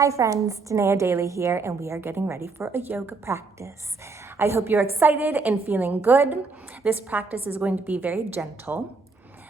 Hi friends, Denaya Dailey here, and we are getting ready for a yoga practice. I hope you're excited and feeling good. This practice is going to be very gentle,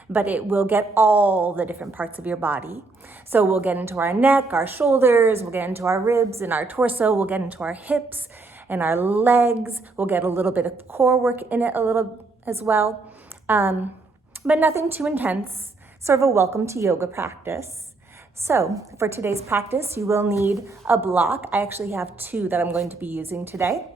but it will get all the different parts of your body. So we'll get into our neck, our shoulders, we'll get into our ribs and our torso, we'll get into our hips and our legs. We'll get a little bit of core work in it a little as well, but nothing too intense, sort of a welcome to yoga practice. So for today's practice, you will need a block. I actually have two that I'm going to be using today,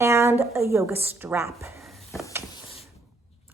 and a yoga strap.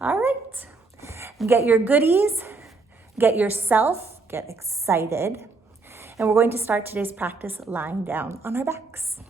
All right, get your goodies, get yourself, get excited, and we're going to start today's practice lying down on our backs.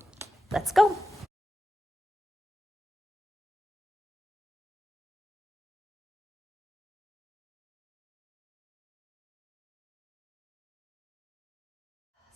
Let's go.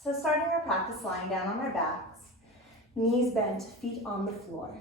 So starting our practice lying down on our backs, knees bent, feet on the floor.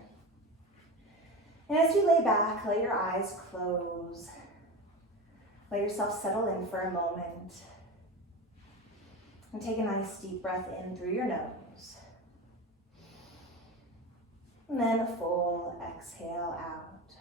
And as you lay back, let your eyes close. Let yourself settle in for a moment. And take a nice deep breath in through your nose. And then a full exhale out.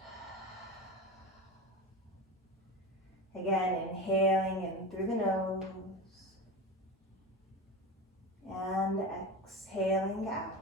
Again, inhaling in through the nose. And exhaling out.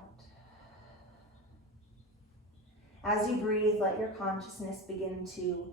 As you breathe, let your consciousness begin to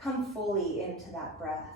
come fully into that breath.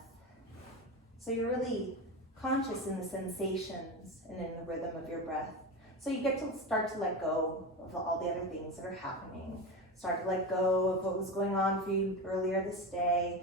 So you're really conscious in the sensations and in the rhythm of your breath. So you get to start to let go of all the other things that are happening. Start to let go of what was going on for you earlier this day.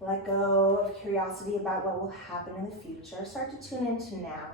Let go of curiosity about what will happen in the future. Start to tune into now,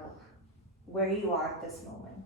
where you are at this moment.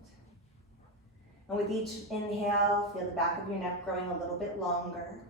And with each inhale, feel the back of your neck growing a little bit longer.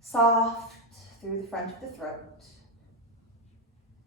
Soft through the front of the throat.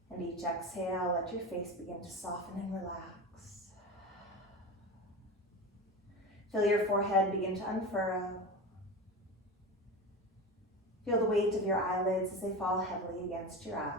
And each exhale, let your face begin to soften and relax. Feel your forehead begin to unfurrow. Feel the weight of your eyelids as they fall heavily against your eyes.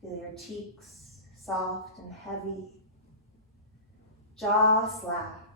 Feel your cheeks soft and heavy. Jaw slack.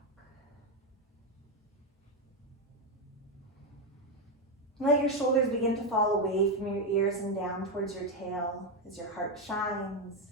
Let your shoulders begin to fall away from your ears and down towards your tail as your heart shines,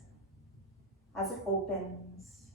as it opens.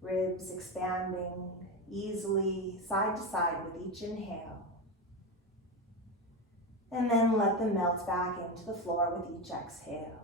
Ribs expanding easily side to side with each inhale. And then let them melt back into the floor with each exhale.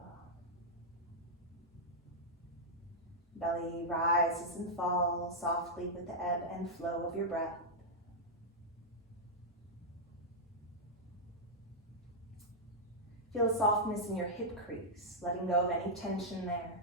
Belly rises and falls softly with the ebb and flow of your breath. Feel the softness in your hip crease, letting go of any tension there,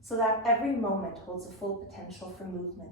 so that every moment holds a full potential for movement.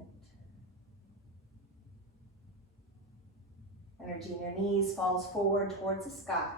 Energy in your knees falls forward towards the sky,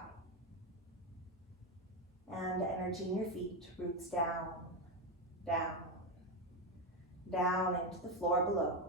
and energy in your feet roots down, down, down into the floor below.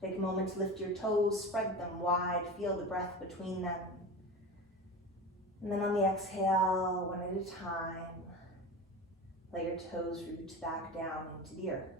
Take a moment to lift your toes, spread them wide, feel the breath between them. And then on the exhale, one at a time, let your toes root back down into the earth.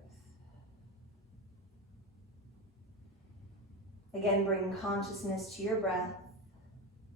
Again, bring consciousness to your breath,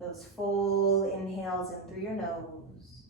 those full inhales in through your nose,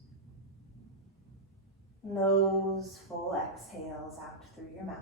and those full exhales out through your mouth.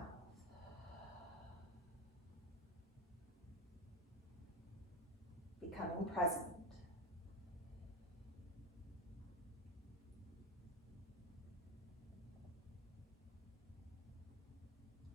Becoming present.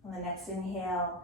On the next inhale,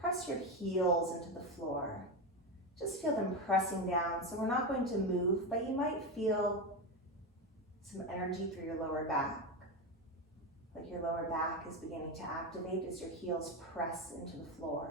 press your heels into the floor. Just feel them pressing down. So we're not going to move, but you might feel some energy through your lower back. Like your lower back is beginning to activate as your heels press into the floor.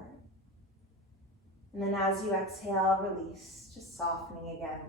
And then as you exhale, release, just softening again.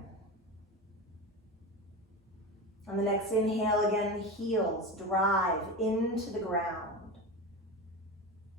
On the next inhale, again, the heels drive into the ground.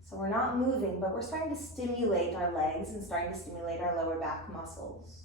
So we're not moving, but we're starting to stimulate our legs and starting to stimulate our lower back muscles.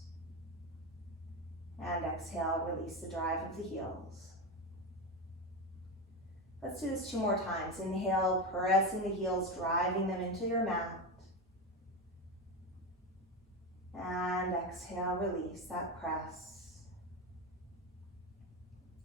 And exhale, release the drive of the heels. Let's do this 2 more times. Inhale, pressing the heels, driving them into your mat. And exhale, release that press.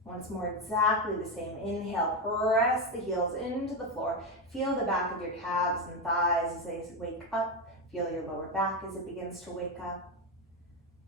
Once more, exactly the same. Inhale, press the heels into the floor. Feel the back of your calves and thighs as they wake up. Feel your lower back as it begins to wake up.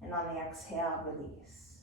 And on the exhale, release.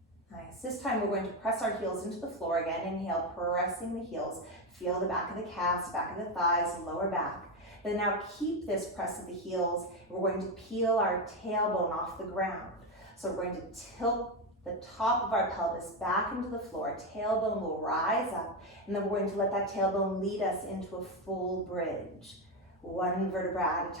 Nice. This time we're going to press our heels into the floor again. Inhale, pressing the heels. Feel the back of the calves, back of the thighs, lower back. Then now keep this press of the heels. We're going to peel our tailbone off the ground. So we're going to tilt the top of our pelvis back into the floor. Tailbone will rise up, and then we're going to let that tailbone lead us into a full bridge. 1 vertebra at a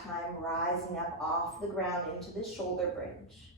time, rising up off the ground into the shoulder bridge.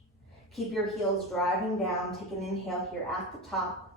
Keep your heels driving down. Take an inhale here at the top.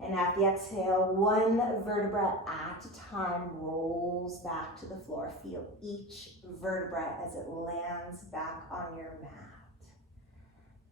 And at the exhale, 1 vertebra at a time rolls back to the floor. Feel each vertebra as it lands back on your mat.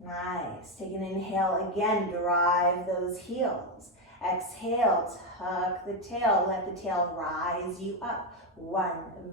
Nice. Take an inhale again. Drive those heels. Exhale, tuck the tail. Let the tail rise you up. 1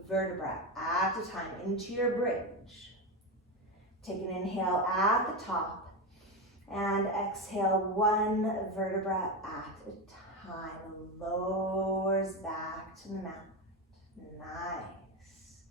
vertebra at a time into your bridge. Take an inhale at the top and exhale 1 vertebra at a time. Lowers back to the mat. Nice.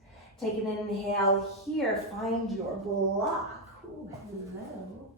Take an inhale here. Find your block. Ooh, hello.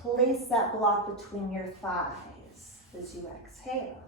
Place that block between your thighs as you exhale.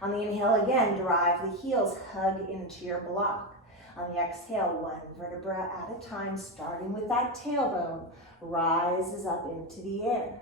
On the inhale again, drive the heels, hug into your block. On the exhale, 1 vertebra at a time, starting with that tailbone, rises up into the air.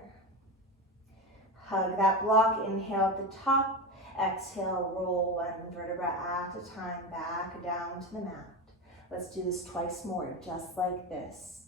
Hug that block, inhale at the top, exhale, roll 1 vertebra at a time, back down to the mat. Let's do this twice more, just like this.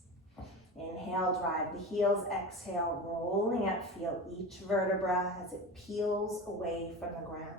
Inhale, drive the heels, exhale, rolling up, feel each vertebra as it peels away from the ground.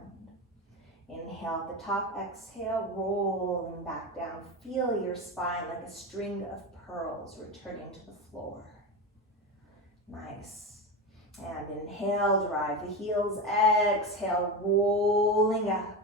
Inhale at the top, exhale, rolling back down. Feel your spine like a string of pearls returning to the floor. Nice. And inhale, drive the heels, exhale, rolling up.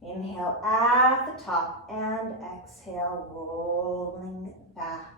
Inhale at the top and exhale, rolling back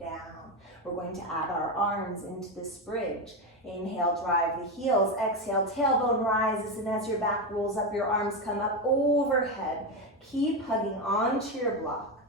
down. We're going to add our arms into this bridge. Inhale, drive the heels. Exhale, tailbone rises, and as your back rolls up, your arms come up overhead. Keep hugging onto your block.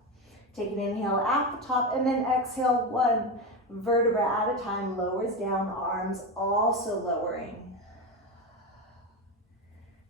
Take an inhale at the top, and then exhale 1 vertebra at a time, lowers down, arms also lowering.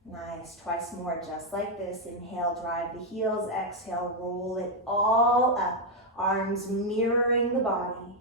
Nice, twice more, just like this. Inhale, drive the heels. Exhale, roll it all up. Arms mirroring the body.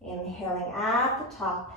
Inhaling at the top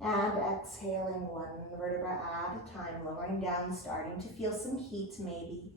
and exhaling 1 vertebra at a time, lowering down, starting to feel some heat maybe.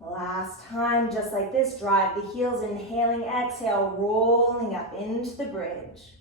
Last time, just like this, drive the heels, inhaling, exhale, rolling up into the bridge.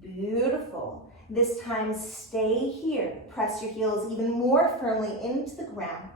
Beautiful. This time, stay here. Press your heels even more firmly into the ground.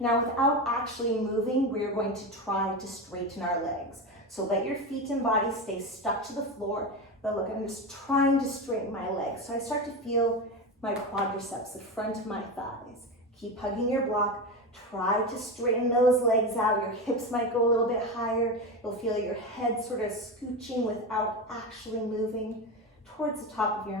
Now, without actually moving, we're going to try to straighten our legs. So let your feet and body stay stuck to the floor. But look, I'm just trying to straighten my legs. So I start to feel my quadriceps, the front of my thighs. Keep hugging your block. Try to straighten those legs out. Your hips might go a little bit higher. You'll feel your head sort of scooching without actually moving towards the top of your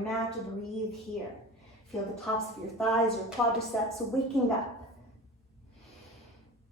mat. Breathe here. Feel the tops of your thighs, your quadriceps waking up.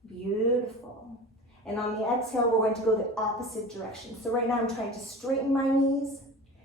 Beautiful. And on the exhale, we're going to go the opposite direction. So right now I'm trying to straighten my knees.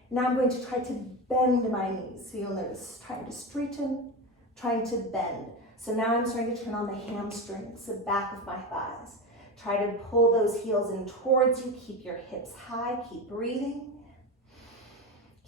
Now I'm going to try to bend my knees. So you'll notice trying to straighten, trying to bend. So now I'm starting to turn on the hamstrings, the back of my thighs. Try to pull those heels in towards you. Keep your hips high. Keep breathing.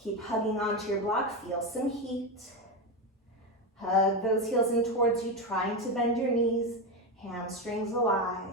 Keep hugging onto your block. Feel some heat. Hug those heels in towards you, trying to bend your knees. Hamstrings alive.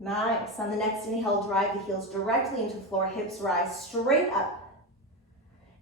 Nice. On the next inhale, drive the heels directly into the floor. Hips rise straight up.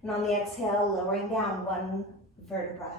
And on the exhale, lowering down 1 vertebra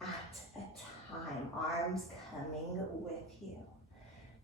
at a time. Arms coming with you.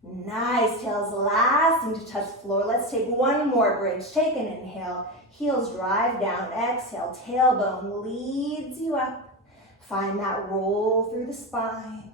Nice, tails lasting to touch the floor. Let's take one more bridge. Take an inhale, heels drive down. Exhale, tailbone leads you up. Find that roll through the spine.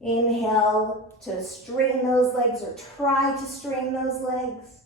Inhale to straighten those legs or try to straighten those legs.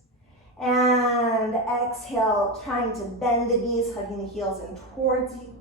And exhale, trying to bend the knees, hugging the heels in towards you.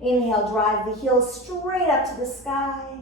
Inhale, drive the heels straight up to the sky.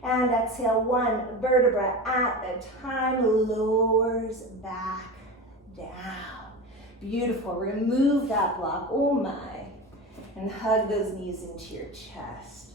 And exhale, one vertebra at a time, lowers back down. Beautiful, remove that block, oh my. And hug those knees into your chest.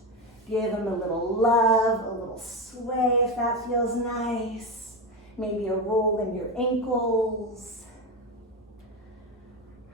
Give them a little love, a little sway if that feels nice. Maybe a roll in your ankles.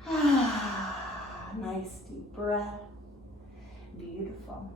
Nice deep breath. Beautiful.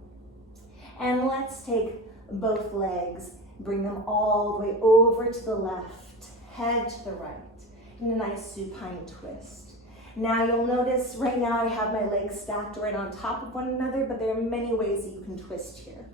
And let's take both legs, bring them all the way over to the left, head to the right, in a nice supine twist. Now you'll notice right now I have my legs stacked right on top of one another, but there are many ways that you can twist here.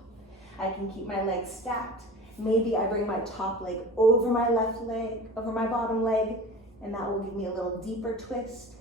I can keep my legs stacked. Maybe I bring my top leg over my left leg, over my bottom leg, and that will give me a little deeper twist.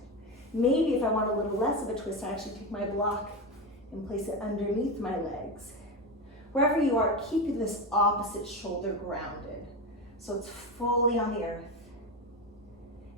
Maybe if I want a little less of a twist, I actually take my block and place it underneath my legs. Wherever you are, keep this opposite shoulder grounded, so it's fully on the earth.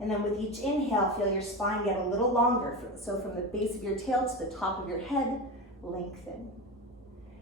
And then with each inhale, feel your spine get a little longer. So from the base of your tail to the top of your head, lengthen.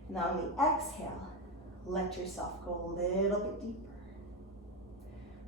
And on the exhale, let yourself go a little bit deeper.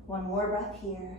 One more breath here.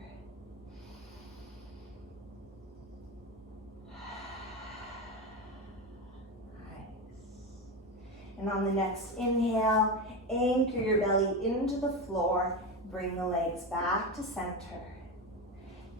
And on the next inhale, anchor your belly into the floor. Bring the legs back to center.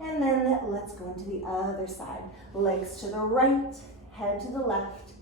And then let's go into the other side. Legs to the right, head to the left.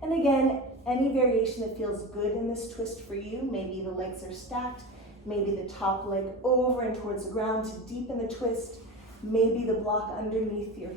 And again, any variation that feels good in this twist for you. Maybe the legs are stacked. Maybe the top leg over and towards the ground to deepen the twist. Maybe the block underneath your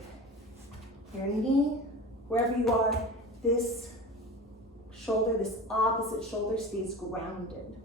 knee. Wherever you are, this shoulder, this opposite shoulder stays grounded.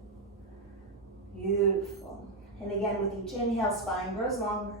Beautiful. And again, with each inhale, spine grows longer.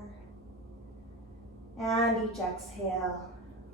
And each exhale,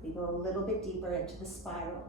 we go a little bit deeper into the spiral.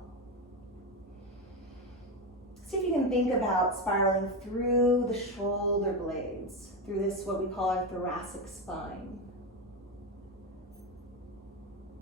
See if you can think about spiraling through the shoulder blades, through this, what we call our thoracic spine.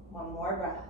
One more breath.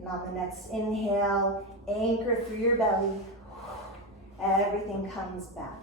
And on the next inhale, anchor through your belly. Everything comes back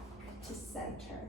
to center.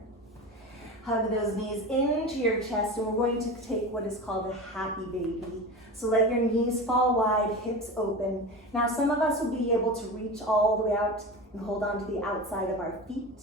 Hug those knees into your chest, and we're going to take what is called a happy baby. So let your knees fall wide, hips open. Now some of us will be able to reach all the way out and hold on to the outside of our feet,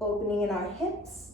opening in our hips.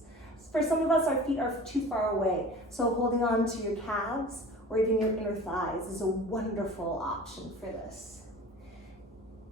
For some of us, our feet are too far away, so holding on to your calves or even your inner thighs is a wonderful option for this.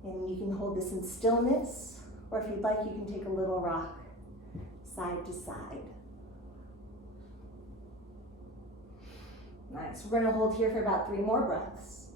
And you can hold this in stillness, or if you'd like, you can take a little rock side to side. Nice. We're going to hold here for about 3 more breaths.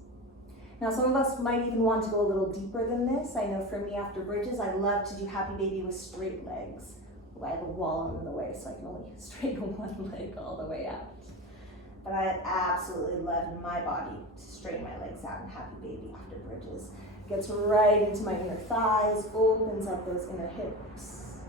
Now, some of us might even want to go a little deeper than this. I know for me, after bridges, I love to do happy baby with straight legs. Well, I have a wall in the way, so I can only straighten one leg all the way out. But I absolutely love in my body to straighten my legs out in happy baby after bridges. Gets right into my inner thighs, opens up those inner hips.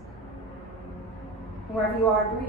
And wherever you are, breathe.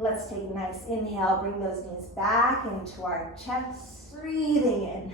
Let's take a nice inhale, bring those knees back into our chest, breathing in,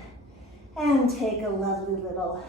and take a lovely little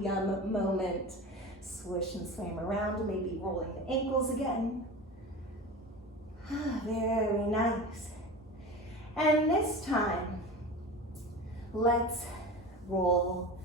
yum moment. Swish and swim around, maybe rolling the ankles again. Very nice. And this time, let's roll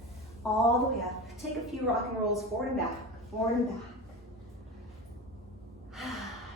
all the way up. Take a few rock and rolls forward and back, forward and back.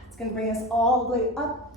It's going to bring us all the way up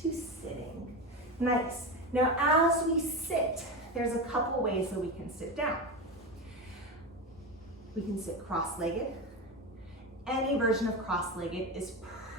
to sitting. Nice. Now, as we sit, there's a couple ways that we can sit down. We can sit cross-legged. Any version of cross-legged is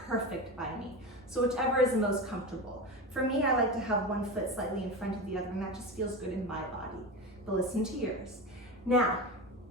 perfect by me. So whichever is the most comfortable. For me, I like to have one foot slightly in front of the other, and that just feels good in my body. But listen to yours. Now,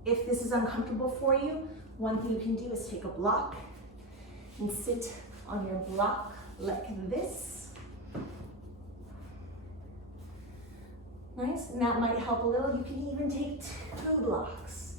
if this is uncomfortable for you, one thing you can do is take a block and sit on your block like this. Nice, and that might help a little. You can even take 2 blocks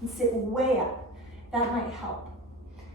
and sit way up. That might help,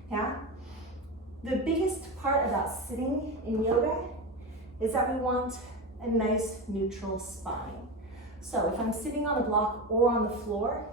yeah? The biggest part about sitting in yoga is that we want a nice neutral spine. So if I'm sitting on a block or on the floor,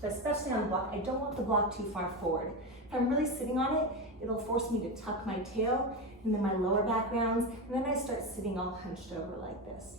but especially on the block, I don't want the block too far forward. If I'm really sitting on it, it'll force me to tuck my tail and then my lower back rounds, and then I start sitting all hunched over like this.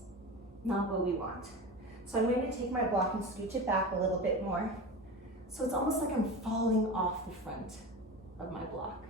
Not what we want. So I'm going to take my block and scooch it back a little bit more. So it's almost like I'm falling off the front of my block.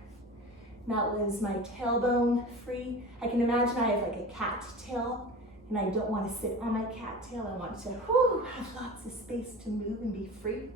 Now is my tailbone free? I can imagine I have like a cat tail, and I don't want to sit on my cat tail. I want to have lots of space to move and be free.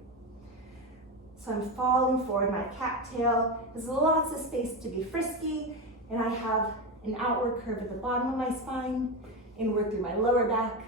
So I'm falling forward, my cat tail. There's lots of space to be frisky, and I have an outward curve at the bottom of my spine, inward through my lower back,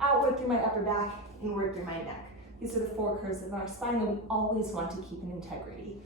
outward through my upper back, inward through my neck. These are the 4 curves of our spine, and we always want to keep an integrity.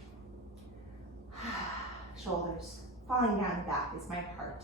Shoulders falling down the back as my heart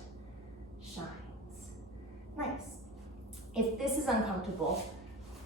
shines. Nice. If this is uncomfortable,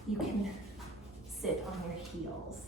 you can sit on your heels.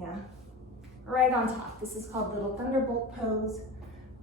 Yeah, right on top. This is called little thunderbolt pose.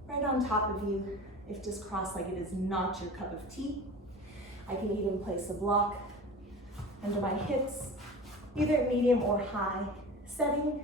Right on top of you, if just cross-legged is not your cup of tea. I can even place a block under my hips, either medium or high setting,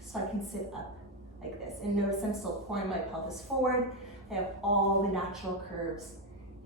so I can sit up like this. And notice I'm still pouring my pelvis forward. I have all the natural curves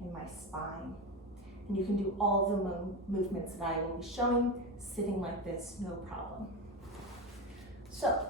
in my spine. And you can do all the movements that I will be showing sitting like this, no problem. So,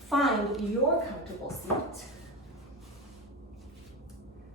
find your comfortable seat.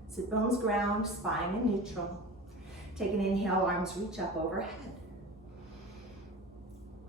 Sit bones ground, spine in neutral. Take an inhale, arms reach up overhead.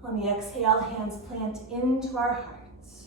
On the exhale, hands plant into our hearts.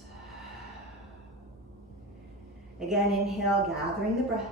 Again, inhale, gathering the breath.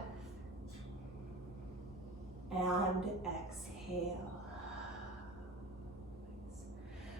And exhale.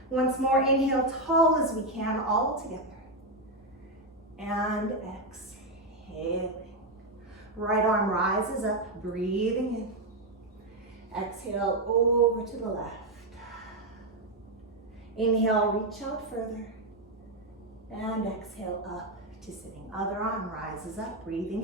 Once more, inhale tall as we can, all together. And exhaling. Right arm rises up, breathing in. Exhale over to the left. Inhale, reach out further. And exhale up to sitting. Other arm rises up, breathing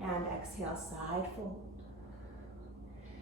in. And exhale, side fold.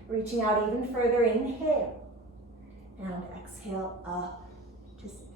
Reaching out even further, inhale. And exhale up to sitting.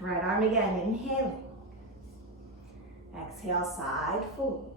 Right arm again, inhaling. Exhale, side fold.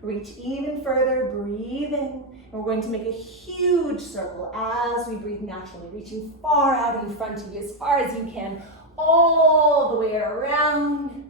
Reach even further, breathe in. And we're going to make a huge circle as we breathe naturally, reaching far out in front of you, as far as you can, all the way around,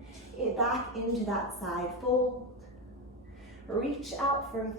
back into that side fold. Reach out further.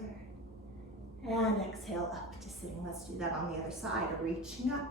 And exhale up to sitting. Let's do that on the other side. Reaching up.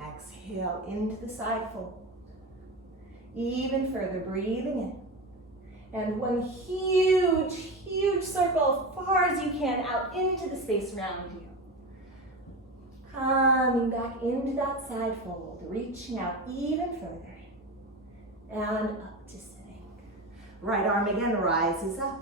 Exhale into the side fold. Even further, breathing in. And one huge, huge circle, as far as you can, out into the space around you. Coming back into that side fold, reaching out even further. And up to sitting. Right arm again rises up.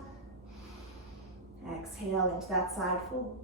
Exhale into that side fold.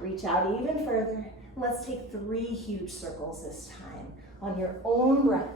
Reach out even further. Let's take 3 huge circles this time on your own breath.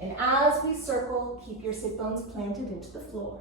And as we circle, keep your sit bones planted into the floor.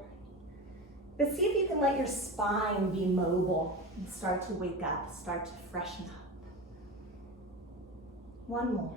But see if you can let your spine be mobile and start to wake up, start to freshen up. One more.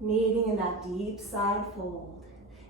Meeting in that deep side fold.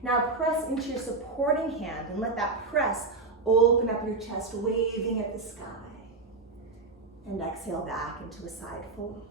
Now press into your supporting hand and let that press open up your chest, waving at the sky. And exhale back into a side fold.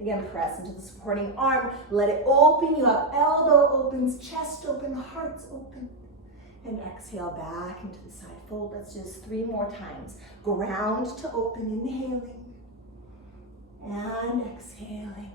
Again, press into the supporting arm. Let it open you up. Elbow opens, chest open, hearts open. And exhale back into the side fold. Let's do this 3 more times. Ground to open, inhaling. And exhaling.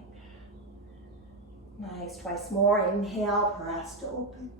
Nice, twice more. Inhale, press to open.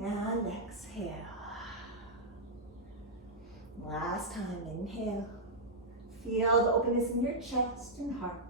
And exhale. Last time, inhale. Feel the openness in your chest and heart.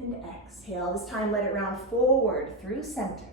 And exhale. This time, let it round forward through center.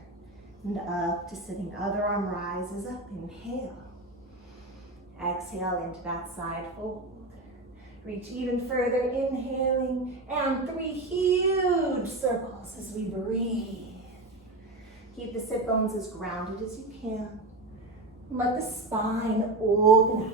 And up to sitting. Other arm rises up. Inhale. Exhale into that side fold. Reach even further, inhaling. And 3 huge circles as we breathe. Keep the sit bones as grounded as you can. Let the spine open up.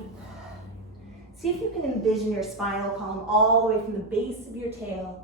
See if you can envision your spinal column all the way from the base of your tail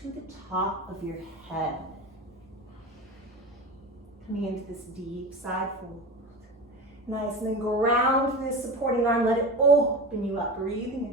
to the top of your head. Coming into this deep side fold. Nice, and then ground this supporting arm. Let it open you up, breathing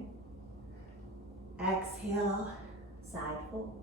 in. Exhale, side fold.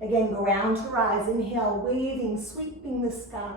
Again, ground to rise. Inhale, waving, sweeping the sky.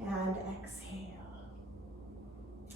And exhale.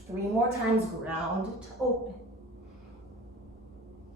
3 more times, ground to open.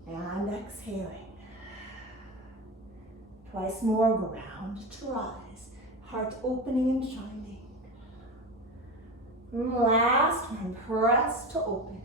And exhaling. Twice more, ground to rise. Heart opening and shining. And last one, press to open.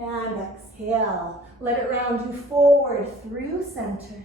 And exhale. Let it round you forward through center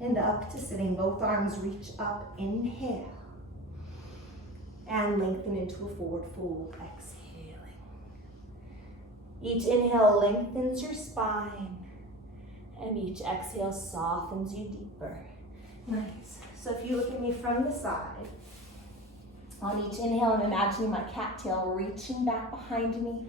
and up to sitting. Both arms reach up. Inhale. And lengthen into a forward fold. Exhaling. Each inhale lengthens your spine. And each exhale softens you deeper. Nice. So if you look at me from the side, on each inhale, I'm imagining my cattail reaching back behind me.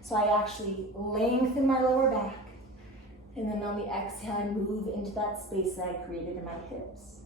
So I actually lengthen my lower back. And then on the exhale, I move into that space that I created in my hips.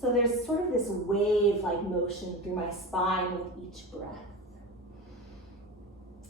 So there's sort of this wave-like motion through my spine with each breath.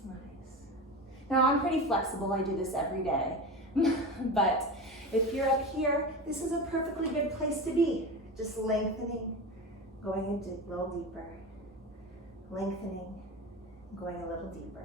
Nice. Now I'm pretty flexible. I do this every day. But if you're up here, this is a perfectly good place to be. Just lengthening, going a little deeper. Lengthening, going a little deeper.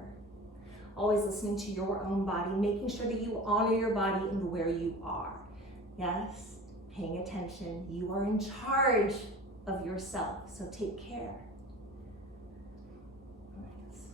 Always listening to your own body, making sure that you honor your body and where you are. Yes, paying attention. You are in charge of yourself, so take care. Nice.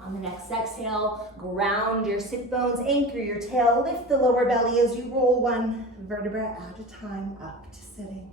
On the next exhale, ground your sit bones, anchor your tail, lift the lower belly as you roll 1 vertebra at a time up to sitting.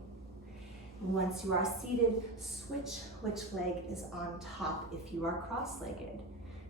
And once you are seated, switch which leg is on top if you are cross-legged.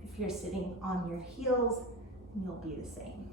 If you're sitting on your heels, you'll be the same.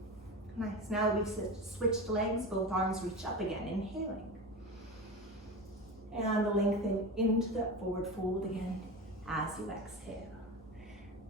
Nice. Now we've switched legs, both arms reach up again, inhaling. And lengthen into that forward fold again as you exhale.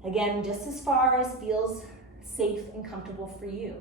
Again, just as far as feels safe and comfortable for you.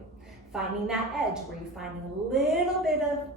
Finding that edge where you're finding a little bit of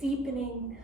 deepening,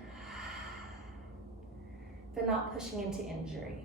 but not pushing into injury.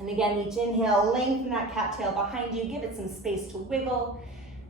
And again, each inhale, lengthen that cattail behind you. Give it some space to wiggle.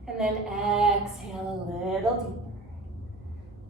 And then exhale a little deeper.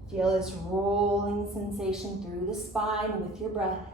Feel this rolling sensation through the spine with your breath.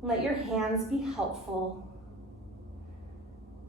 Let your hands be helpful.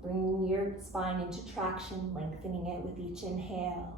Bringing your spine into traction, lengthening it with each inhale.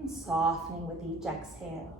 And softening with each exhale.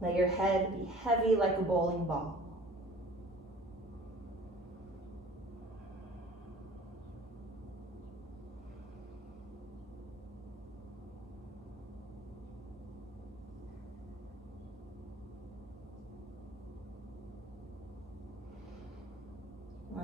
Let your head be heavy like a bowling ball.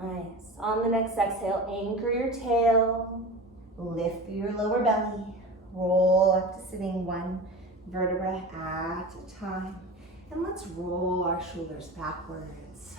Nice. On the next exhale, anchor your tail, lift through your lower belly, roll up to sitting 1 vertebra at a time. And let's roll our shoulders backwards.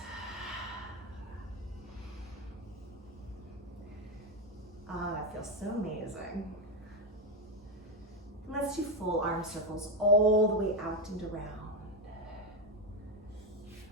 That feels so amazing. And let's do full arm circles all the way out and around.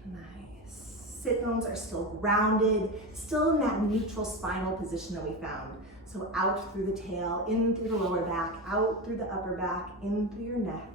Nice. Sit bones are still grounded, still in that neutral spinal position that we found. So out through the tail, in through the lower back, out through the upper back, in through your neck.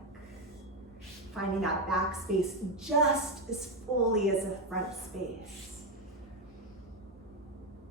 Finding that back space just as fully as the front space.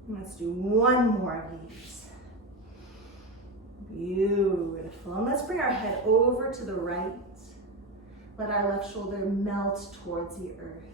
Let's do one more of these. Beautiful. And let's bring our head over to the right. Let our left shoulder melt towards the earth.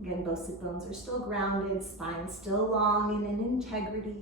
Again, both sit bones are still grounded, spine still long and in integrity.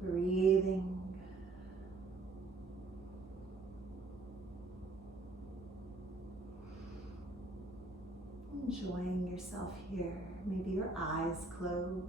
Breathing. Enjoying yourself here. Maybe your eyes closed.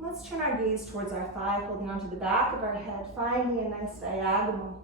Let's turn our gaze towards our thigh, holding onto the back of our head, finding a nice diagonal.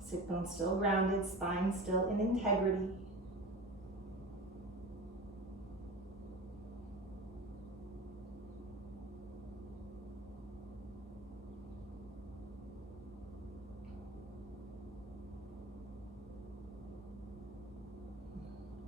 Sit bones still grounded, spine still in integrity.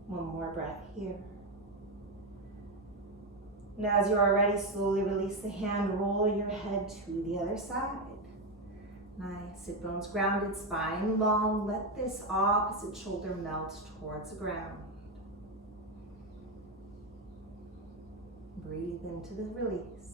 One more breath here. Now, as you are ready, slowly release the hand, roll your head to the other side. Nice, sit bones grounded, spine long. Let this opposite shoulder melt towards the ground. Breathe into the release.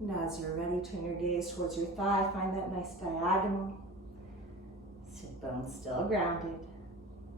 Now, as you're ready, turn your gaze towards your thigh. Find that nice diagonal. Sit bones still grounded.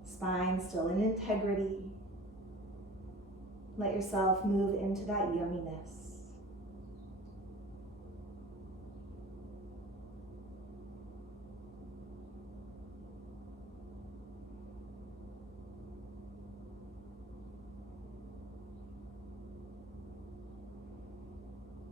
Spine still in integrity. Let yourself move into that yumminess.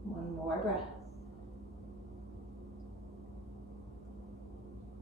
One more breath.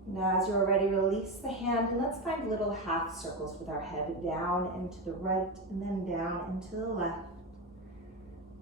Now, as you're ready, release the hand and let's find little half circles with our head down and to the right and then down and to the left.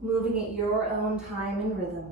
Moving at your own time and rhythm.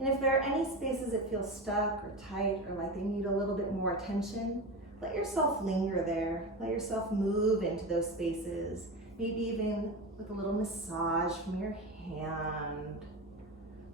And if there are any spaces that feel stuck or tight or like they need a little bit more attention, let yourself linger there. Let yourself move into those spaces. Maybe even with a little massage from your hand.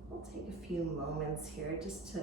We'll take a few moments here just to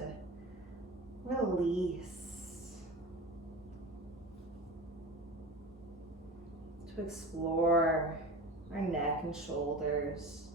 release, to explore our neck and shoulders.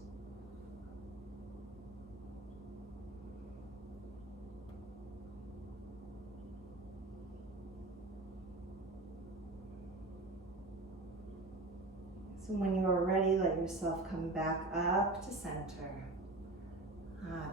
So when you are ready, let yourself come back up to center.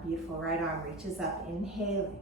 Beautiful. Right arm reaches up, inhaling.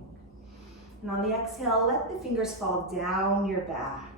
And on the exhale, let the fingers fall down your back.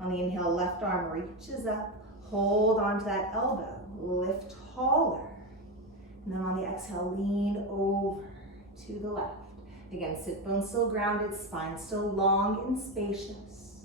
On the inhale, left arm reaches up, hold onto that elbow, lift taller. And then on the exhale, lean over to the left. Again, sit bones still grounded, spine still long and spacious.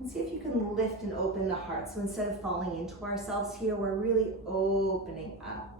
And see if you can lift and open the heart. So instead of falling into ourselves here, we're really opening up.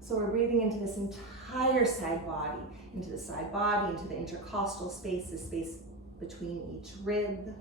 So we're breathing into this entire side body, into the side body, into the intercostal space, the space between each rib,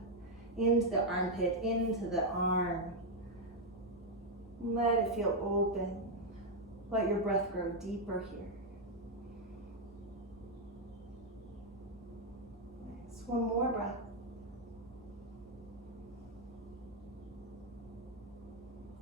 into the armpit, into the arm. Let it feel open. Let your breath grow deeper here. Nice. One more breath.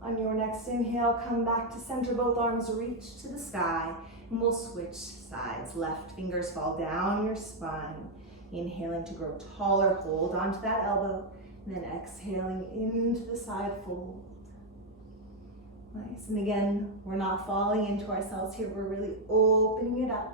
On your next inhale, come back to center, both arms reach to the sky, and we'll switch sides. Left fingers fall down your spine. Inhaling to grow taller, hold onto that elbow, and then exhaling into the side fold. Nice, and again, we're not falling into ourselves here, we're really opening it up,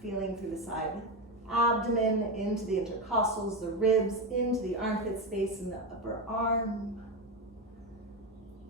feeling through the side abdomen, into the intercostals, the ribs, into the armpit space and the upper arm.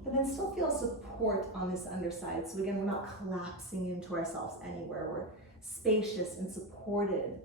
But then still feel support on this underside. So again, we're not collapsing into ourselves anywhere. We're spacious and supported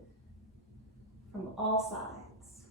from all sides.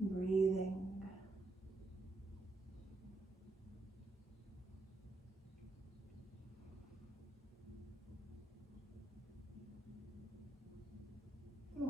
Breathing.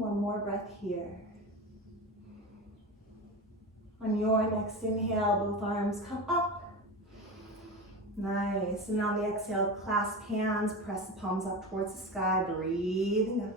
one more breath here. On your next inhale, both arms come up. Nice. And on the exhale, clasp hands, press the palms up towards the sky, breathing up.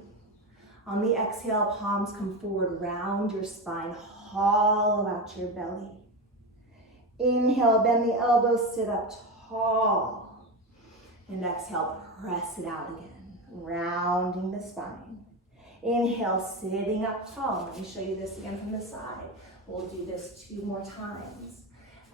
On the exhale, palms come forward, round your spine, hollow out your belly. Inhale, bend the elbows, sit up tall. And exhale, press it out again, rounding the spine. Inhale, sitting up tall. Let me show you this again from the side. We'll do this 2 more times.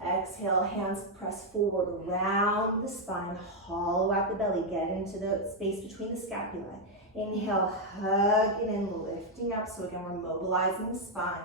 Exhale, hands press forward, round the spine, hollow out the belly, get into the space between the scapulae. Inhale, hug it in, lifting up. So again, we're mobilizing the spine.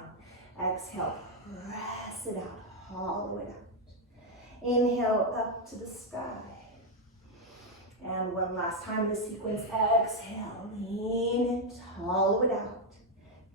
Exhale, press it out, hollow it out. Inhale, up to the sky. And one last time in the sequence, exhale, lean it, hollow it out.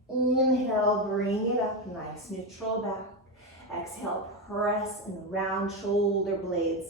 Inhale, bring it up, nice neutral back. Exhale, press and round shoulder blades,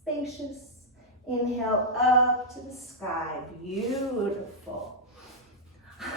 spacious. Inhale, up to the sky, beautiful.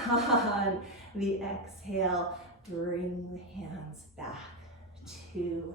On the exhale, bring the hands back to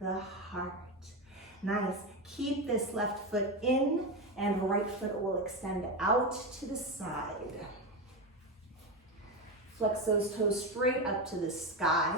the heart. Nice. Keep this left foot in and right foot will extend out to the side. Flex those toes straight up to the sky.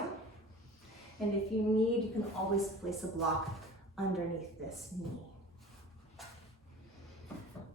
And if you need, you can always place a block underneath this knee.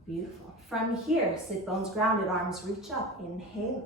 Beautiful. From here, sit bones grounded, arms reach up, inhaling.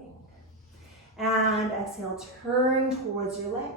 And exhale, turn towards your leg.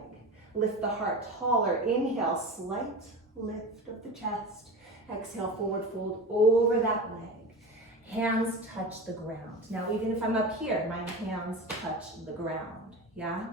Lift the heart taller. Inhale, slight lift of the chest. Exhale, forward fold over that leg. Hands touch the ground. Now, even if I'm up here, my hands touch the ground, yeah?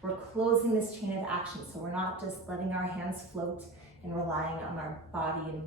We're closing this chain of action, so we're not just letting our hands float and relying on our body and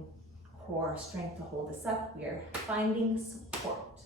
core strength to hold us up. We're finding support.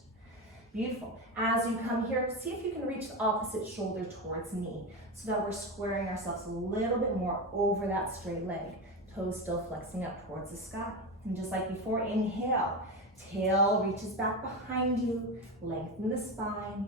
Beautiful. As you come here, see if you can reach the opposite shoulder towards knee so that we're squaring ourselves a little bit more over that straight leg. Toes still flexing up towards the sky. And just like before, inhale. Tail reaches back behind you. Lengthen the spine.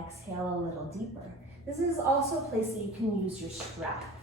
Exhale a little deeper. This is also a place that you can use your strap.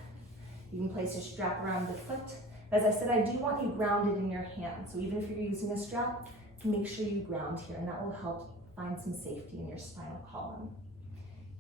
You can place your strap around the foot. As I said, I do want you grounded in your hands. So even if you're using a strap, make sure you ground here, and that will help find some safety in your spinal column.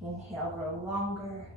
Inhale, grow longer,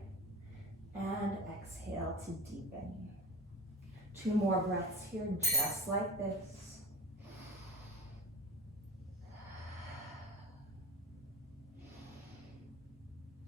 and exhale to deepen. 2 more breaths here, just like this.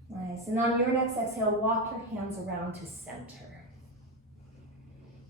Nice, and on your next exhale, walk your hands around to center.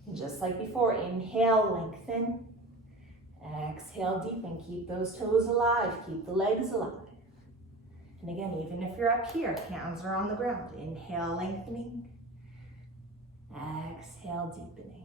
And just like before, inhale, lengthen. Exhale, deepen. Keep those toes alive. Keep the legs alive. And again, even if you're up here, hands are on the ground. Inhale, lengthening. Exhale, deepening.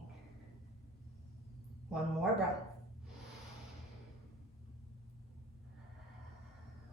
1 more breath.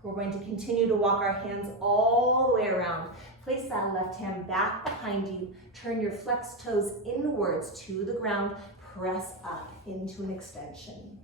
We're going to continue to walk our hands all the way around. Place that left hand back behind you. Turn your flexed toes inwards to the ground. Press up into an extension.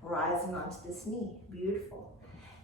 Rising onto this knee. Beautiful.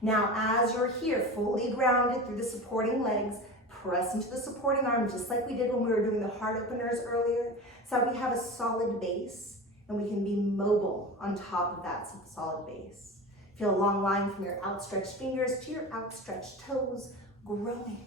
Now, as you're here, fully grounded through the supporting legs, press into the supporting arm, just like we did when we were doing the heart openers earlier, so that we have a solid base and we can be mobile on top of that solid base. Feel a long line from your outstretched fingers to your outstretched toes, growing.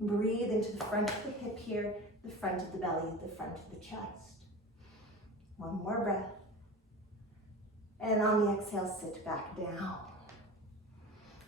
Breathe into the front of the hip here, the front of the belly, the front of the chest. 1 more breath. And on the exhale, sit back down.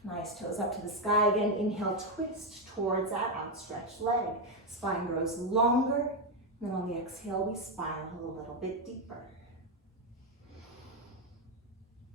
Nice, toes up to the sky again. Inhale, twist towards that outstretched leg. Spine grows longer. Then on the exhale, we spiral a little bit deeper.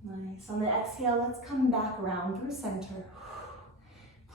Nice. On the exhale, let's come back around through center.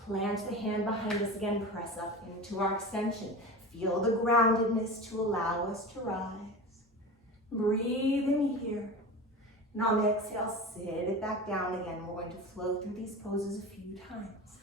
Plant the hand behind us again. Press up into our extension. Feel the groundedness to allow us to rise. Breathe in here. And on the exhale, sit it back down again. We're going to flow through these poses a few times.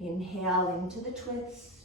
Inhale into the twist.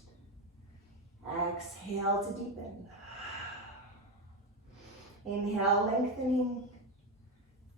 Exhale to deepen. Inhale, lengthening.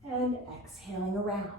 And exhaling around.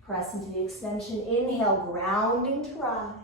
Press into the extension. Inhale, grounding to rise.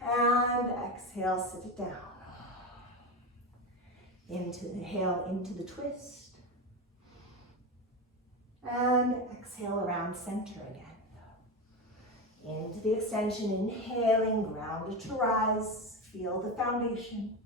And exhale, sit it down. Inhale into the twist. And exhale around center again. Into the extension, inhaling, grounded to rise. Feel the foundation.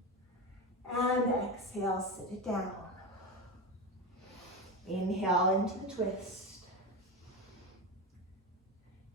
And exhale, sit it down. Inhale into the twist.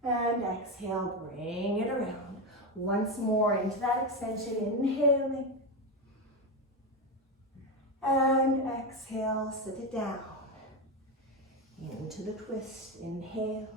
And exhale, bring it around. Once more into that extension, inhaling. And exhale, sit it down. Into the twist, inhale.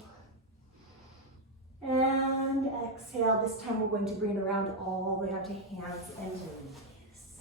And exhale. This time we're going to bring it around all the way out to hands and knees.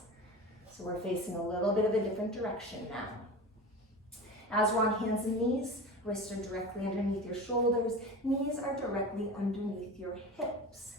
So we're facing a little bit of a different direction now. As we're on hands and knees, wrists are directly underneath your shoulders. Knees are directly underneath your hips.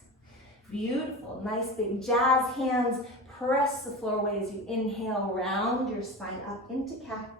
Beautiful, nice big jazz hands. Press the floor away as you inhale, round your spine up into cat.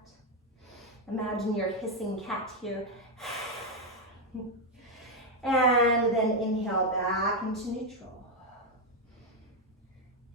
Imagine your hissing cat here. And then inhale back into neutral.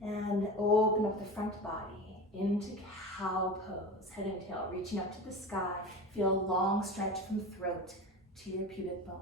And open up the front body into cow pose. Head and tail reaching up to the sky. Feel a long stretch from throat to your pubic bone.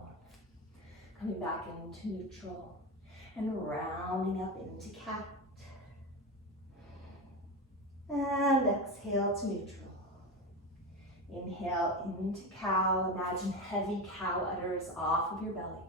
Coming back into neutral and rounding up into cat. And exhale to neutral. Inhale into cow. Imagine heavy cow udders off of your belly.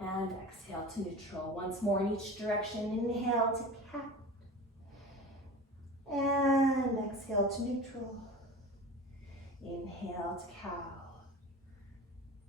And exhale to neutral. Once more in each direction. Inhale to cat. And exhale to neutral. Inhale to cow.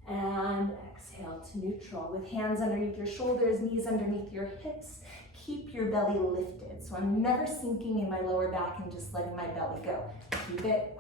And exhale to neutral. With hands underneath your shoulders, knees underneath your hips. Keep your belly lifted. So I'm never sinking in my lower back and just letting my belly go. Keep it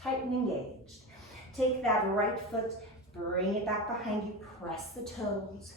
tight and engaged. Take that right foot, bring it back behind you, press the toes.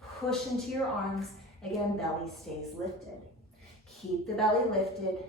Push into your arms. Again, belly stays lifted. Keep the belly lifted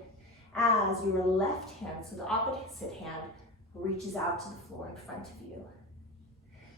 as your left hand, so the opposite hand, reaches out to the floor in front of you.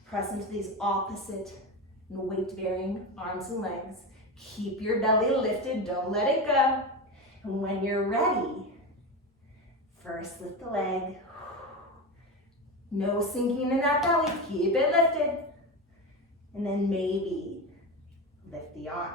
Press into these opposite and weight-bearing arms and legs. Keep your belly lifted, don't let it go. And when you're ready, first lift the leg. No sinking in that belly, keep it lifted. And then maybe lift the arm.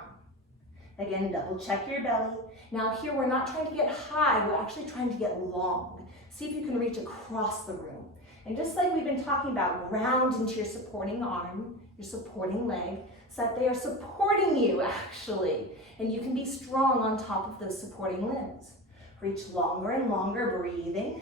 Again, double check your belly. Now here, we're not trying to get high, we're actually trying to get long. See if you can reach across the room. And just like we've been talking about, ground into your supporting arm, your supporting leg, so that they are supporting you actually. And you can be strong on top of those supporting limbs. Reach longer and longer, breathing.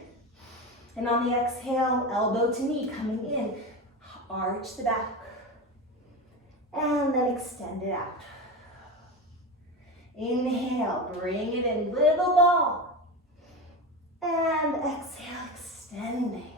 And on the exhale, elbow to knee coming in. Arch the back. And then extend it out. Inhale, bring it in, little ball. And exhale, extending.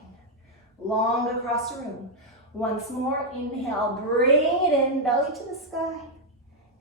Long across the room. Once more, inhale, bring it in, belly to the sky.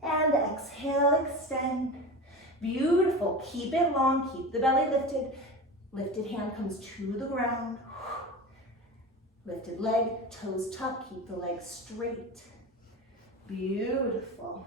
And exhale, extend. Beautiful, keep it long, keep the belly lifted. Lifted hand comes to the ground. Lifted leg, toes tucked, keep the leg straight. Beautiful.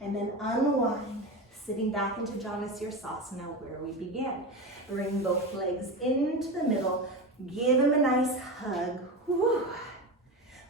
And then unwind, sitting back into Janusirasana where we began. Bring both legs into the middle. Give them a nice hug. Whew.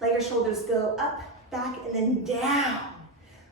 Let your shoulders go up, back, and then down.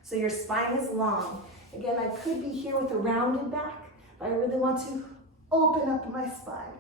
So your spine is long. Again, I could be here with a rounded back, but I really want to open up my spine.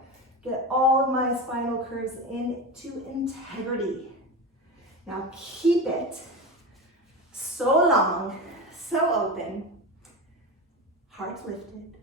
Get all of my spinal curves into integrity. Now keep it so long, so open. Heart lifted.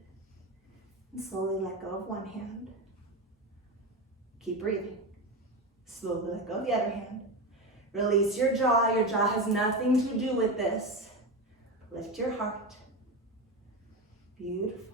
And slowly let go of one hand. Keep breathing. Slowly let go of the other hand. Release your jaw. Your jaw has nothing to do with this. Lift your heart. Beautiful.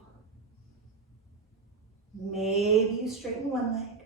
Maybe you straighten one leg.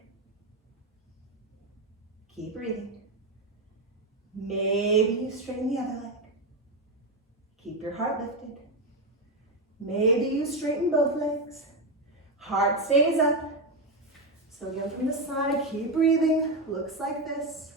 Keep breathing. Maybe you straighten the other leg. Keep your heart lifted. Maybe you straighten both legs. Heart stays up. So again from the side, keep breathing. Looks like this.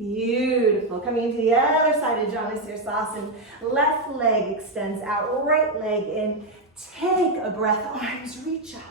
Beautiful. Coming into the other side of Janu Sirsasana. Left leg extends out, right leg in. Take a breath, arms reach up.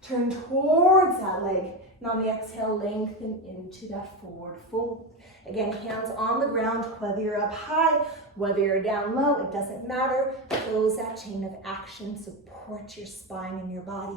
Turn towards that leg. And on the exhale, lengthen into that forward fold. Again, hands on the ground, whether you're up high, whether you're down low, it doesn't matter. Close that chain of action, support your spine and your body.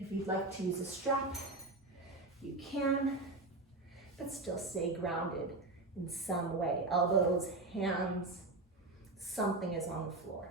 If you'd like to use a strap, you can, but still stay grounded in some way. Elbows, hands, something is on the floor.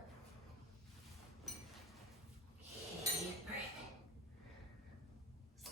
Keep breathing.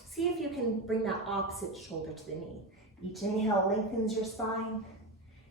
See if you can bring that opposite shoulder to the knee. Each inhale lengthens your spine.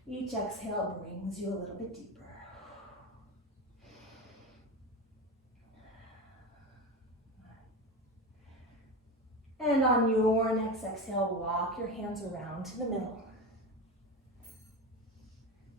Each exhale brings you a little bit deeper. And on your next exhale, walk your hands around to the middle.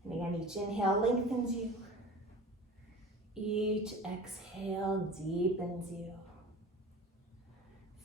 And again, each inhale lengthens you. Each exhale deepens you.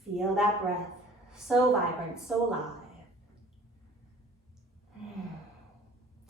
Feel that breath, so vibrant, so alive.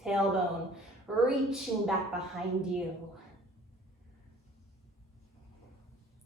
Tailbone reaching back behind you.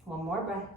One more breath.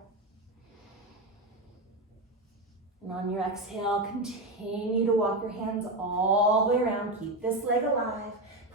And on your exhale, continue to walk your hands all the way around. Keep this leg alive.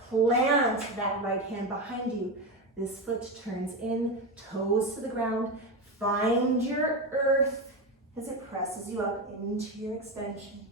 Plant that right hand behind you. This foot turns in, toes to the ground. Find your earth as it presses you up into your extension.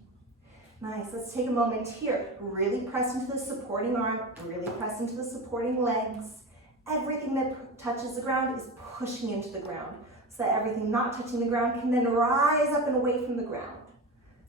Nice, let's take a moment here. Really press into the supporting arm, really press into the supporting legs. Everything that touches the ground is pushing into the ground, so that everything not touching the ground can then rise up and away from the ground.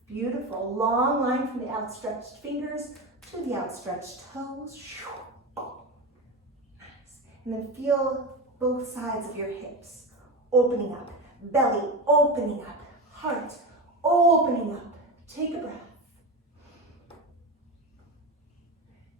Beautiful, long line from the outstretched fingers to the outstretched toes. Nice, and then feel both sides of your hips opening up, belly opening up, heart opening up. Take a breath.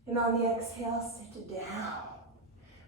And on the exhale, sit down.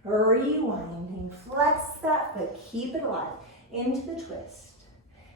Rewinding, flex that foot, keep it alive. Into the twist.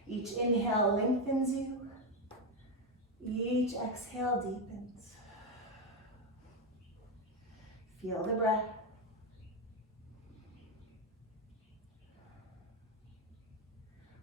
Each inhale lengthens you. Each exhale deepens. Feel the breath.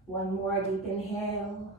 One more deep inhale.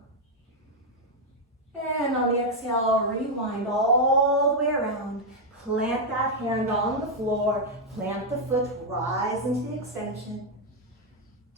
And on the exhale, rewind all the way around. Plant that hand on the floor. Plant the foot, rise into the extension.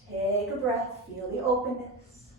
Take a breath, feel the openness.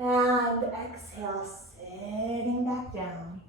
And exhale, sitting back down.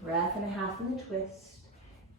Breath and a half in the twist.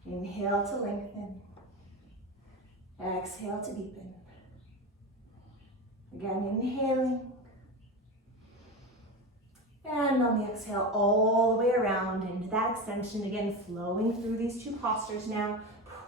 Inhale to lengthen. Exhale to deepen. Again, inhaling. And on the exhale, all the way around into that extension. Again, flowing through these two postures now.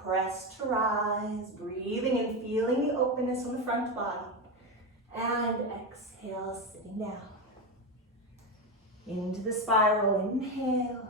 Press to rise, breathing and feeling the openness on the front body. And exhale, sitting down. Into the spiral, inhale.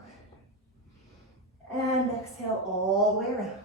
And exhale all the way around.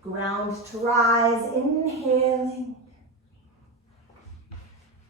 Ground to rise, inhaling.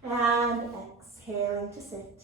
And exhaling to sit.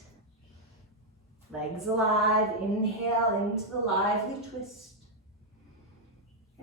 Legs alive, inhale into the lively twist.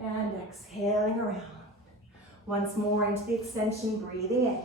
And exhaling around. Once more into the extension, breathing in.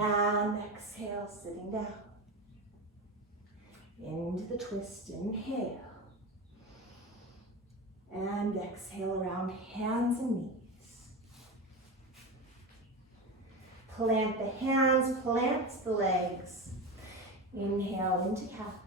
And exhale, sitting down. Into the twist, inhale. And exhale around hands and knees. Plant the hands, plant the legs. Inhale into cat.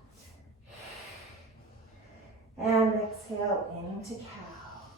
And exhale into cow.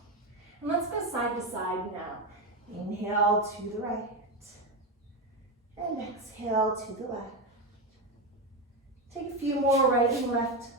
And let's go side to side now. Inhale to the right. And exhale to the left. Take a few more right and left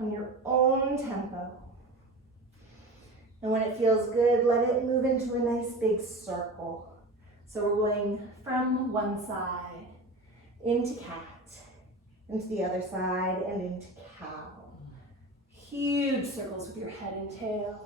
on your own tempo. And when it feels good, let it move into a nice big circle. So we're going from one side into cat, into the other side, and into cow. Huge circles with your head and tail.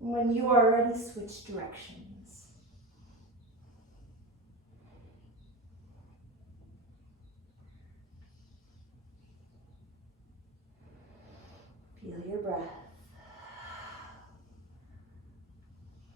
When you are ready, switch directions. Feel your breath.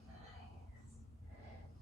Nice.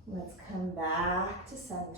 Let's come back to center.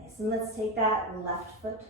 Nice, and let's take that left foot,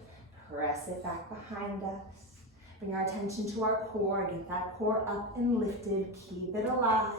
press it back behind us. Bring our attention to our core, get that core up and lifted, keep it alive.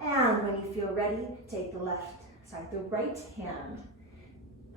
And when you feel ready, take the right hand,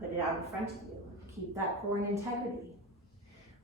put it out in front of you. Keep that core in integrity.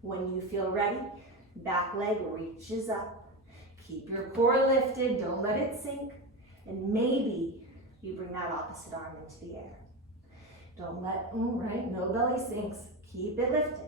When you feel ready, back leg reaches up. Keep your core lifted, don't let it sink. And maybe you bring that opposite arm into the air. Don't let, right, no belly sinks. Keep it lifted.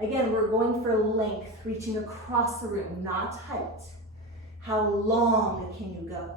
Again, we're going for length, reaching across the room, not height. How long can you go?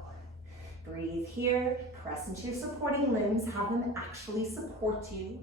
Breathe here, press into your supporting limbs, have them actually support you.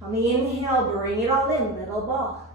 On the inhale, bring it all in, little ball.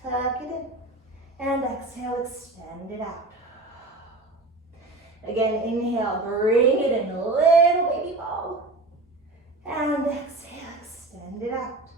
Tuck it in. And exhale, extend it out. Again, inhale, bring it in, little baby ball. And exhale, extend it out.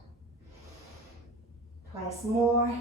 Twice more,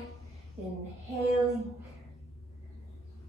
inhaling.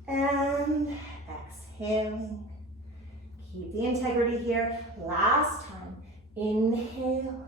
And exhaling. Keep the integrity here. Last time, inhale.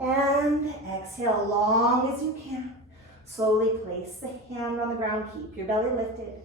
And exhale, long as you can. Slowly place the hand on the ground. Keep your belly lifted.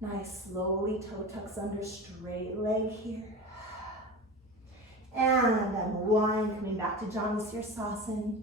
Nice, slowly toe tucks under, straight leg here. And unwind, coming back to Janu Sirsasana.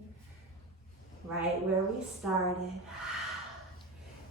Right where we started.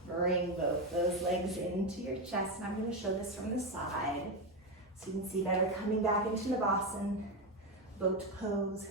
Bring both those legs into your chest. And I'm going to show this from the side so you can see better. Coming back into Navasana, boat pose.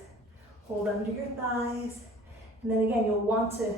Hold under your thighs. And then again, you'll want to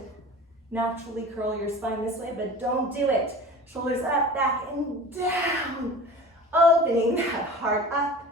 naturally curl your spine this way, but don't do it. Shoulders up, back, and down. Opening that heart up.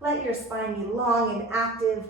Let your spine be long and active.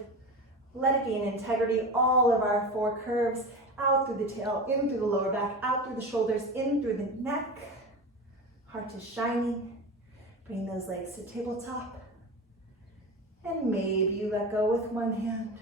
Let it be in integrity. All of our four curves. Out through the tail, in through the lower back, out through the shoulders, in through the neck. Heart is shining. Bring those legs to tabletop. And maybe you let go with one hand.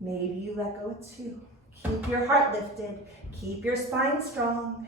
Maybe you let go with two. Keep your heart lifted. Keep your spine strong.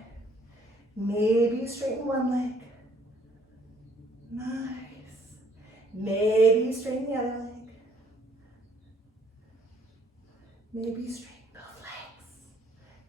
Maybe you straighten one leg. Nice. Maybe you straighten the other leg. Maybe you straighten both legs.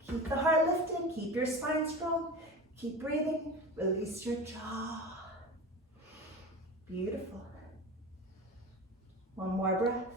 Keep the heart lifted. Keep your spine strong. Keep breathing. Release your jaw. Beautiful. One more breath.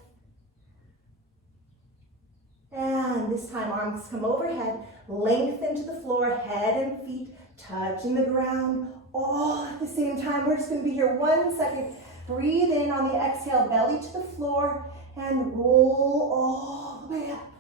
And this time, arms come overhead, lengthen to the floor, head and feet touching the ground, all at the same time. We're just going to be here 1 second. Breathe in on the exhale, belly to the floor, and roll all the way up.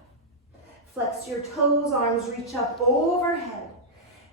Flex your toes, arms reach up overhead.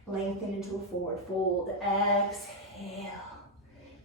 Lengthen into a forward fold. Exhale.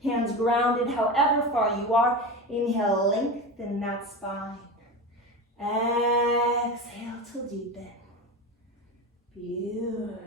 Hands grounded however far you are. Inhale, lengthen that spine. Exhale to deepen. Beautiful.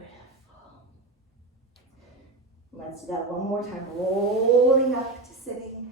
Let's do that one more time. Rolling up to sitting.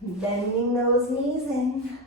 Bending those knees in.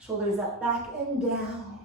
Shoulders up, back, and down.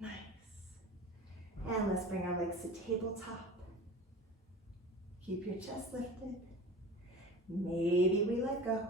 Nice. And let's bring our legs to tabletop. Keep your chest lifted. Maybe we let go.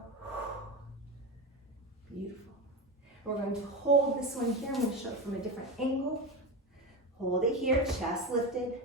Beautiful. We're going to hold this one here. I'm going to show it from a different angle. Hold it here, chest lifted.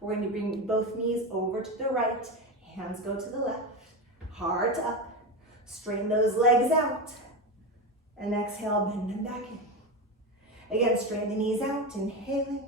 We're going to bring both knees over to the right. Hands go to the left. Heart up. Straighten those legs out. And exhale, bend them back in. Again, straighten the knees out, inhaling.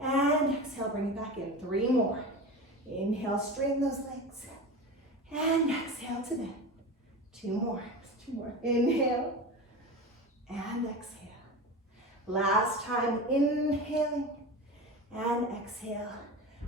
And exhale, bring it back in. 3 more. Inhale, straighten those legs. And exhale to bend. 2 more. 2 more. Inhale. And exhale. Last time, inhaling. And exhale.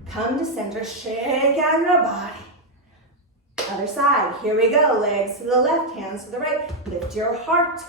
Come to center. Shake out your body. Other side. Here we go. Legs to the left, hands to the right. Lift your heart.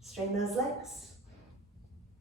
Straighten those legs.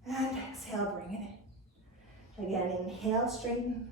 And exhale, bring it in. Again, inhale, straighten.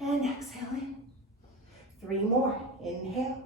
And exhale in. 3 more. Inhale.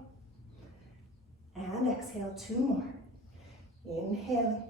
And exhale, 2 more. Inhaling.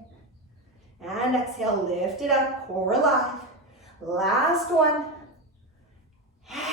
And exhale, lift it up, core alive. Last one.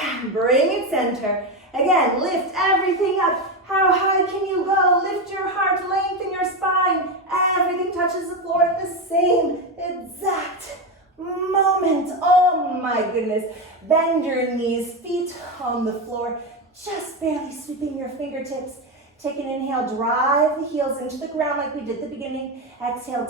And bring it center. Again, lift everything up. How high can you go? Lift your heart, lengthen your spine. Everything touches the floor at the same exact moment. Oh my goodness. Bend your knees, feet on the floor, just barely sweeping your fingertips. Take an inhale, drive the heels into the ground like we did at the beginning. Exhale,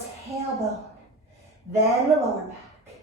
tailbone. Then the lower back.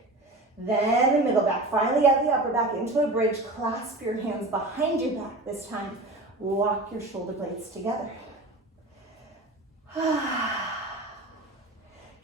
Then the middle back. Finally out the upper back into a bridge. Clasp your hands behind your back this time. Walk your shoulder blades together.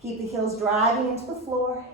Keep the heels driving into the floor.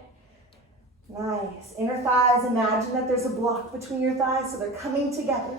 Nice. Inner thighs, imagine that there's a block between your thighs so they're coming together.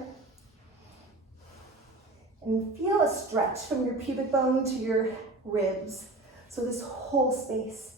And feel a stretch from your pubic bone to your ribs. So this whole space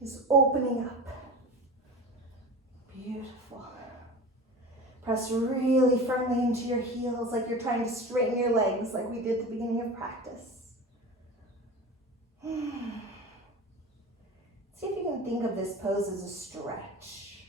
is opening up. Beautiful. Press really firmly into your heels like you're trying to straighten your legs like we did at the beginning of practice. See if you can think of this pose as a stretch,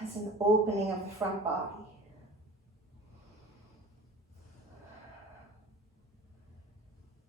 as an opening of the front body.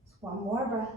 Just one more breath.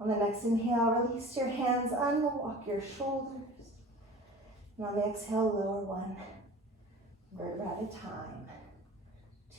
On the next inhale, release your hands, unlock your shoulders. And on the exhale, lower one vertebra at a time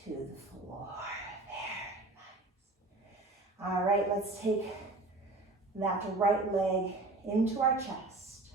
to the floor. Very nice. All right, let's take that right leg into our chest.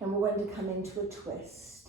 And we're going to come into a twist.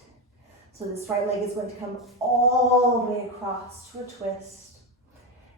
So this right leg is going to come all the way across to a twist.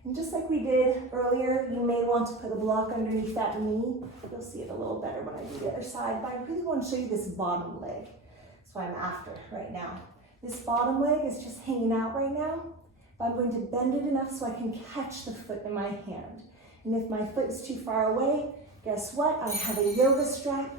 And just like we did earlier, you may want to put a block underneath that knee. You'll see it a little better when I do the other side, but I really want to show you this bottom leg. That's what I'm after right now. This bottom leg is just hanging out right now, but I'm going to bend it enough so I can catch the foot in my hand. And if my foot is too far away, guess what? I have a yoga strap.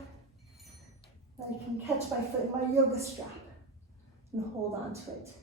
I can catch my foot in my yoga strap and hold on to it.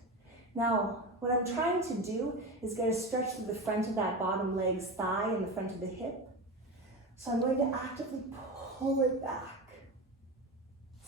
Now, what I'm trying to do is get a stretch through the front of that bottom leg's thigh and the front of the hip. So I'm going to actively pull it back.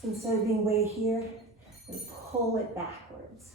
So instead of being way here, I'm going to pull it backwards,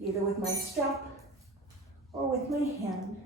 either with my strap or with my hand.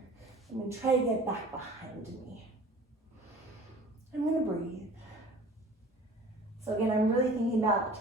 I'm going to try to get back behind me. I'm going to breathe. So again, I'm really thinking about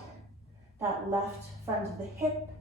that left front of the hip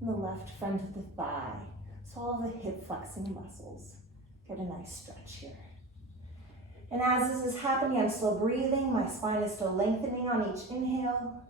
and the left front of the thigh. So all the hip flexing muscles get a nice stretch here. And as this is happening, I'm still breathing. My spine is still lengthening on each inhale.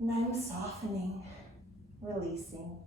And I'm softening, releasing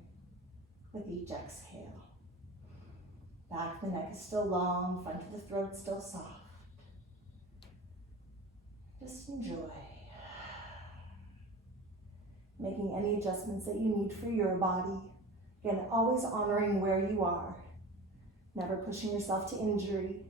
with each exhale. Back of the neck is still long, front of the throat still soft. Just enjoy. Making any adjustments that you need for your body. Again, always honoring where you are. Never pushing yourself to injury,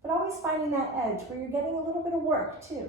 but always finding that edge where you're getting a little bit of work too.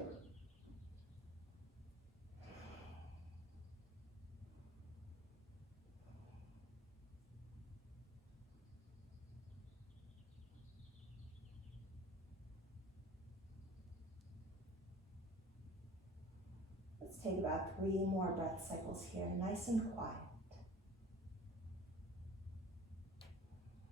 Let's take about 3 more breath cycles here, nice and quiet.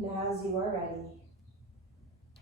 Now, as you are ready,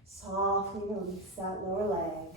softly release that lower leg.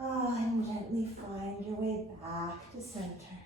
And gently find your way back to center.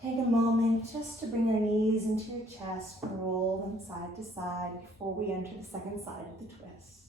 Take a moment just to bring your knees into your chest, roll them side to side before we enter the second side of the twist.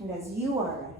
And as you are ready,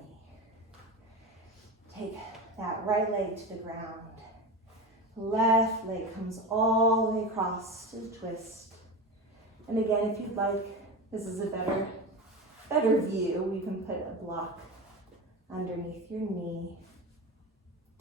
take that right leg to the ground. Left leg comes all the way across to the twist. And again, if you'd like, This is a better view. You can put a block underneath your knee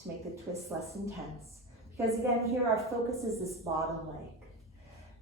to make the twist less intense. Because again, here our focus is this bottom leg.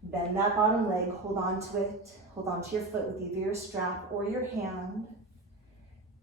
Bend that bottom leg, hold on to it, hold on to your foot with either your strap or your hand.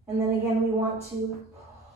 And then again, we want to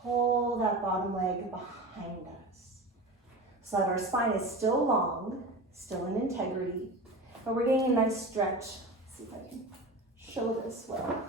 pull that bottom leg behind us so that our spine is still long, still in integrity, but we're getting a nice stretch. Let's see if I can show this well.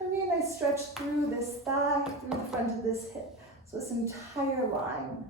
I'm getting a nice stretch through this thigh, through the front of this hip. So this entire line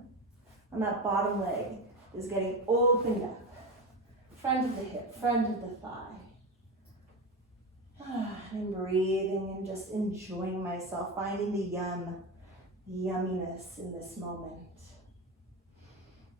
on that bottom leg is getting opened up. Front of the hip, front of the thigh. I'm breathing and just enjoying myself, finding the yumminess in this moment.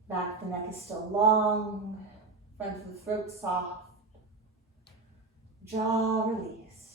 Back of the neck is still long, front of the throat soft, jaw released.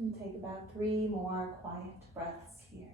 And take about 3 more quiet breaths here.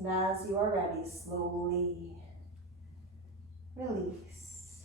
And as you are ready, slowly release.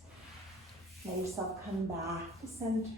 Let yourself come back to center.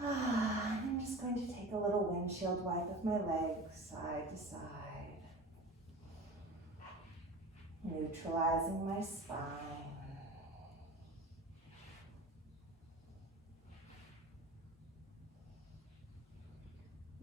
I'm just going to take a little windshield wipe of my legs, side to side. Neutralizing my spine.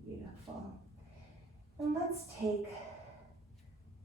Beautiful. And let's take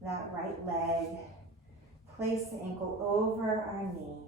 that right leg, place the ankle over our knee,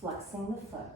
flexing the foot.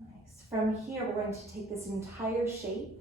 Nice. From here, we're going to take this entire shape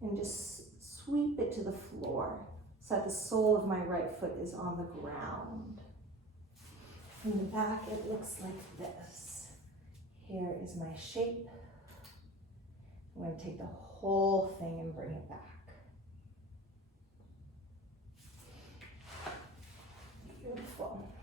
and just sweep it to the floor so that the sole of my right foot is on the ground. From the back, it looks like this. Here is my shape. I'm going to take the whole thing and bring it back. Beautiful.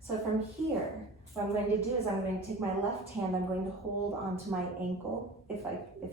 So from here, what I'm going to do is I'm going to take my left hand, I'm going to hold onto my ankle if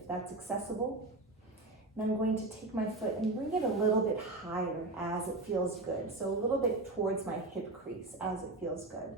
that's accessible. And I'm going to take my foot and bring it a little bit higher as it feels good. So a little bit towards my hip crease as it feels good.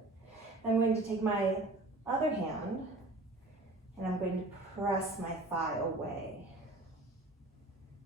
I'm going to take my other hand and I'm going to press my thigh away.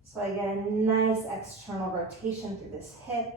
So I get a nice external rotation through this hip.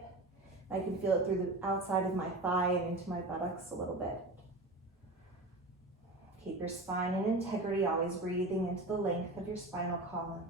I can feel it through the outside of my thigh and into my buttocks a little bit. Keep your spine in integrity, always breathing into the length of your spinal column.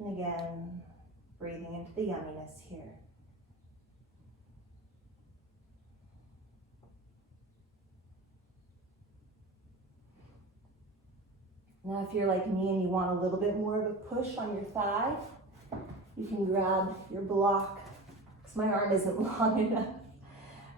And again, breathing into the yumminess here. Now, if you're like me and you want a little bit more of a push on your thigh, you can grab your block, because my arm isn't long enough.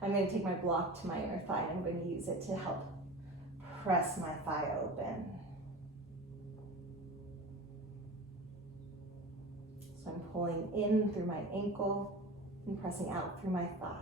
I'm going to take my block to my inner thigh and I'm going to use it to help press my thigh open. So I'm pulling in through my ankle and pressing out through my thigh.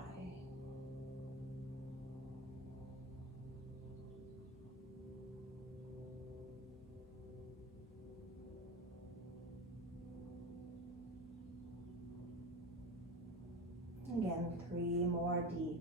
Again, 3 more deep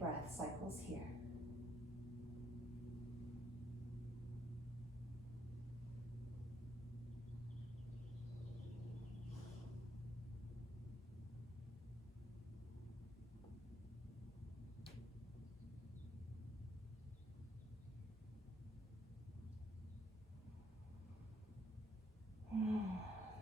breath cycles here.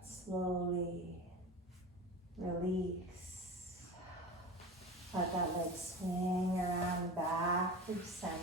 Slowly release. through center.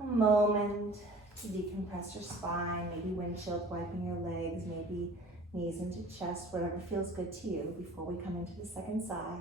A moment to decompress your spine, maybe windshield wiping your legs, maybe knees into chest, whatever feels good to you before we come into the second side.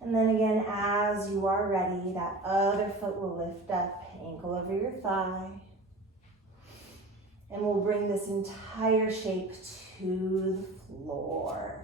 And then again, as you are ready, that other foot will lift up, ankle over your thigh. And we'll bring this entire shape to the floor.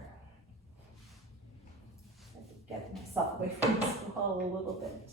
Get myself away from this wall a little bit.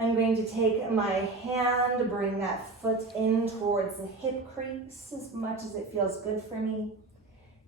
I'm going to take my hand, bring that foot in towards the hip crease as much as it feels good for me.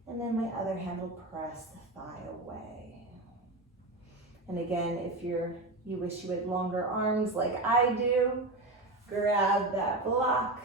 And then my other hand will press the thigh away. And again, if you wish you had longer arms like I do, grab that block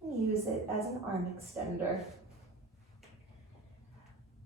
and use it as an arm extender.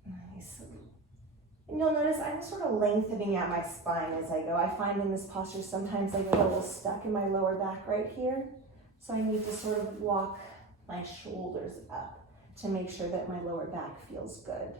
Nice. And you'll notice I'm sort of lengthening out my spine as I go. I find in this posture sometimes I get a little stuck in my lower back right here. So I need to sort of walk my shoulders up to make sure that my lower back feels good.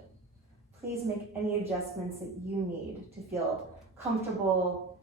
Please make any adjustments that you need to feel comfortable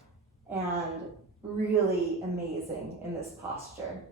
and really amazing in this posture.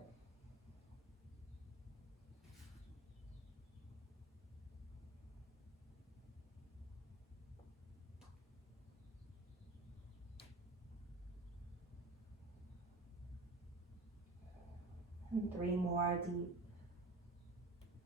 And 3 more deep,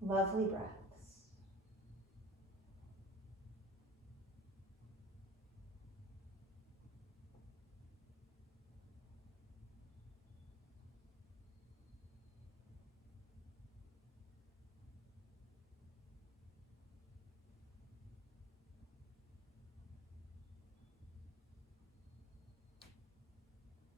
lovely breaths.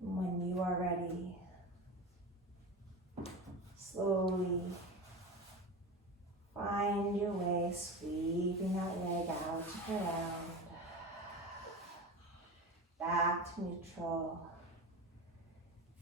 When you are ready, slowly find your way, sweeping that leg out to ground, back to neutral.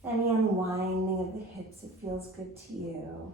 Any unwinding of the hips, it feels good to you.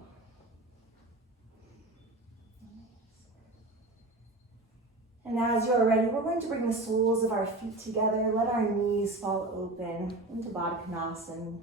And as you're ready, we're going to bring the soles of our feet together. Let our knees fall open into Baddha Konasana.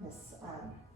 This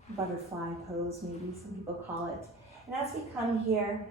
butterfly pose, maybe some people call it. And as we come here,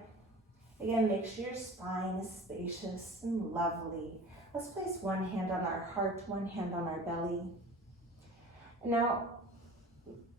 again, make sure your spine is spacious and lovely. Let's place one hand on our heart, one hand on our belly. And now,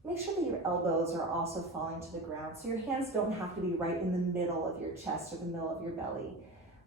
make sure that your elbows are also falling to the ground. So your hands don't have to be right in the middle of your chest or the middle of your belly.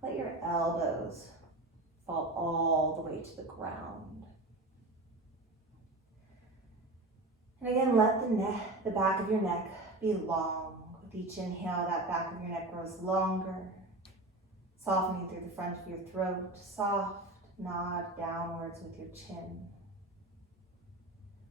Let your elbows fall all the way to the ground. And again, let the back of your neck be long. With each inhale, that back of your neck grows longer, softening through the front of your throat. Soft nod downwards with your chin.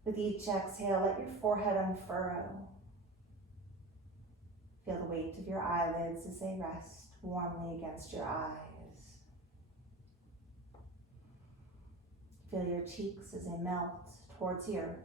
With each exhale, let your forehead unfurrow. Feel the weight of your eyelids as they rest warmly against your eyes. Feel your cheeks as they melt towards the earth.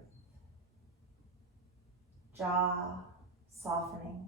Jaw softening.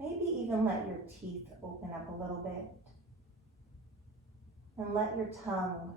Maybe even let your teeth open up a little bit. And let your tongue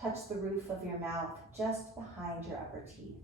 touch the roof of your mouth just behind your upper teeth.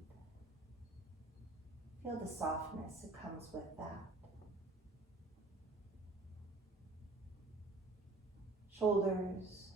Feel the softness that comes with that. Shoulders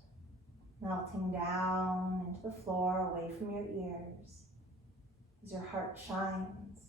melting down into the floor away from your ears as your heart shines,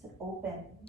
as it opens.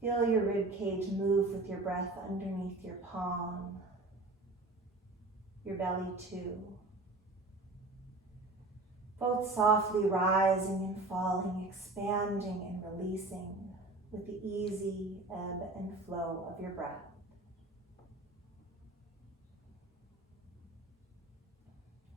Feel your rib cage move with your breath underneath your palm, your belly too. Both softly rising and falling, expanding and releasing with the easy ebb and flow of your breath.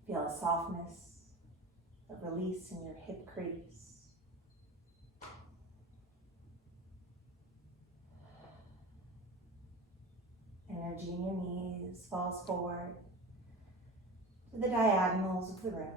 Feel a softness, a release in your hip crease. Energy in your knees falls forward to the diagonals of the room.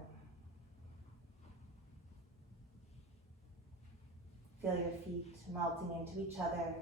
Feel your feet melting into each other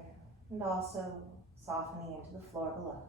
and also softening into the floor below.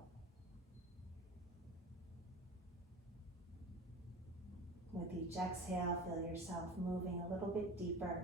With each exhale, feel yourself moving a little bit deeper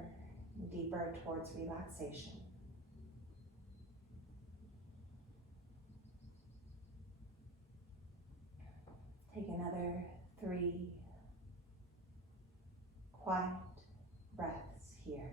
and deeper towards relaxation. Take another 3 quiet breaths here.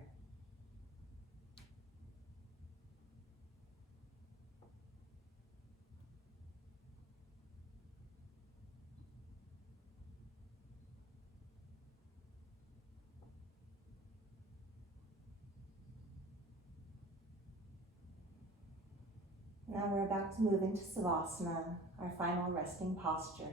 Now we're about to move into Savasana, our final resting posture.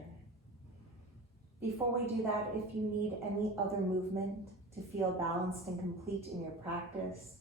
Before we do that, if you need any other movement to feel balanced and complete in your practice,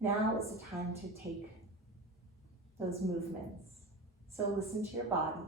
now is the time to take those movements. So listen to your body.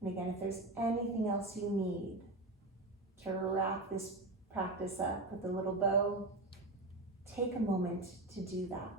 And again, if there's anything else you need to wrap this practice up with a little bow, take a moment to do that.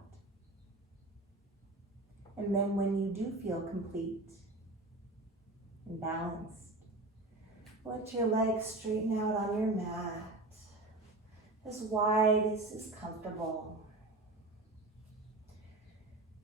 And then when you do feel complete and balanced, let your legs straighten out on your mat, as wide as is comfortable.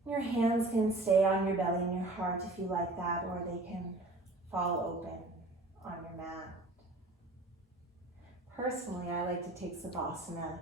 Your hands can stay on your belly and your heart if you like that, or they can fall open on your mat. Personally, I like to take Savasana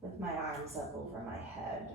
with my arms up over my head.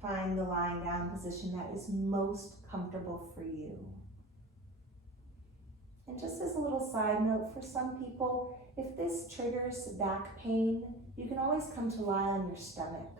Find the lying down position that is most comfortable for you. And just as a little side note, for some people, if this triggers back pain, you can always come to lie on your stomach.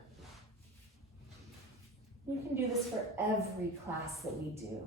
You can do this for every class that we do.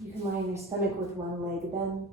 You can lie on your stomach with one leg bent,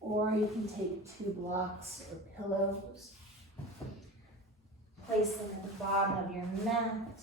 or you can take 2 blocks or pillows, place them at the bottom of your mat.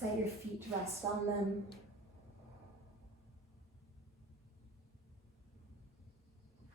Let your feet rest on them.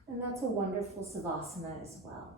And that's a wonderful Savasana as well.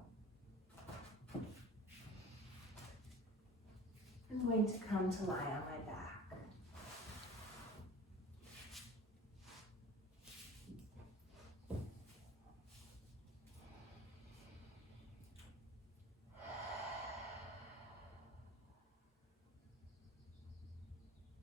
I'm going to come to lie on my back.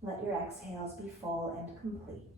Let your exhales be full and complete.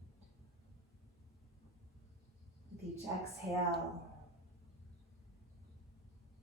With each exhale,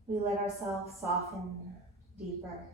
we let ourselves soften deeper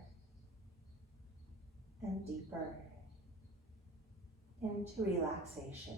and deeper into relaxation.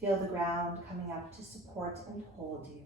Feel the ground coming up to support and hold you.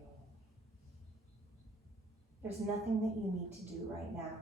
There's nothing that you need to do right now.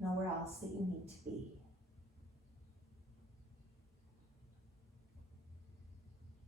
Nowhere else that you need to be.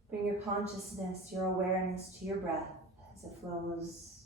Bring your consciousness, your awareness to your breath as it flows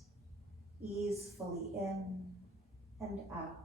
easefully in and out.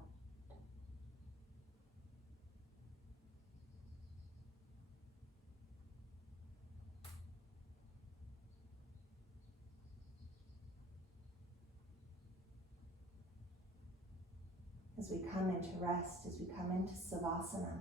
As we come into rest, as we come into Savasana,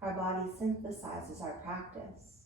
our body synthesizes our practice.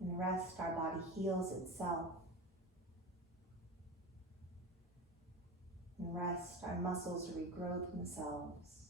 In rest, our body heals itself. In rest, our muscles regrow themselves.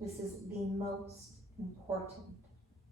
This is the most important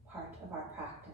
part of our practice.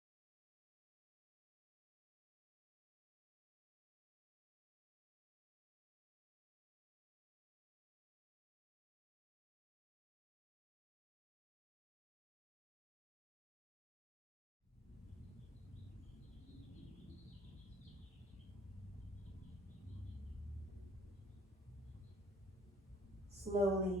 Slowly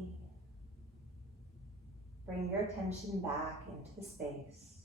bring your attention back into the space.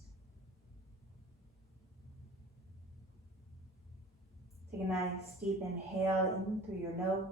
Take a nice deep inhale in through your nose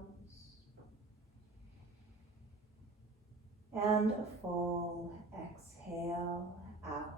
and a full exhale out.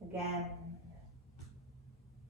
Again,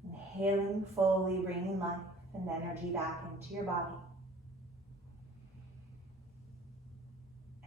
inhaling fully, bringing life and energy back into your body.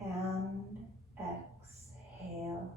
And exhale.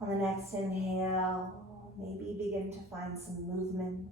On the next inhale, maybe begin to find some movement,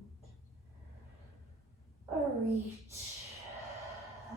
a reach,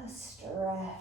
a stretch.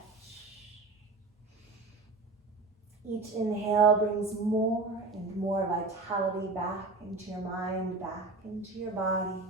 Each inhale brings more and more vitality back into your mind, back into your body.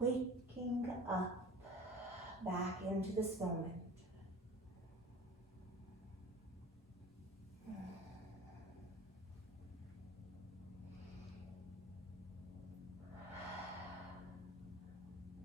Waking up back into this moment.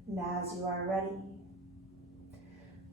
And as you are ready,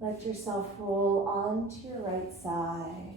let yourself roll onto your right side.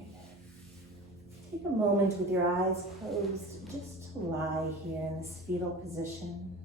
Take a moment with your eyes closed just to lie here in this fetal position.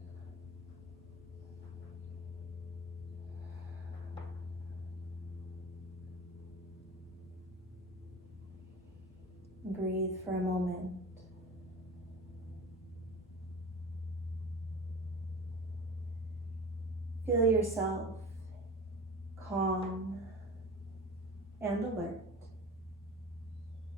Breathe for a moment. Feel yourself calm and alert.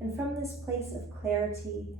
And from this place of clarity,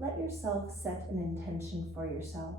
let yourself set an intention for yourself.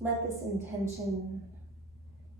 Let this intention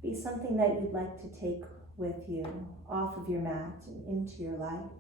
be something that you'd like to take with you off of your mat and into your life.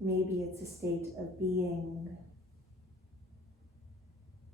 Maybe it's a state of being.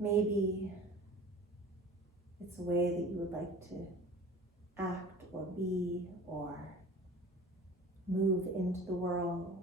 Maybe it's a way that you would like to act or be or move into the world.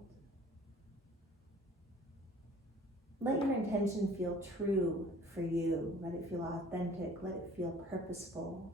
Let your intention feel true for you. Let it feel authentic. Let it feel purposeful.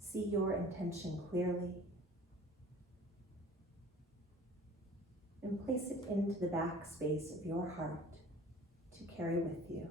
See your intention clearly and place it into the back space of your heart to carry with you.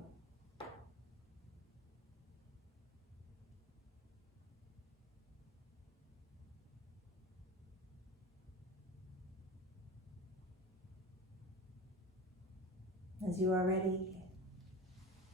As you are ready,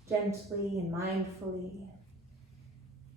gently and mindfully,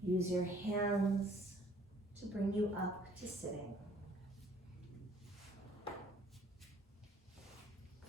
use your hands to bring you up to sitting.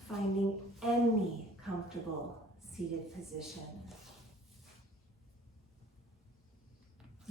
Finding any comfortable seated position.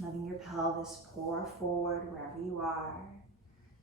Letting your pelvis pour forward wherever you are.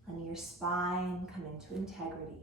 Letting your spine come into integrity.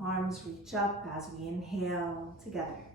Arms reach up as we inhale together.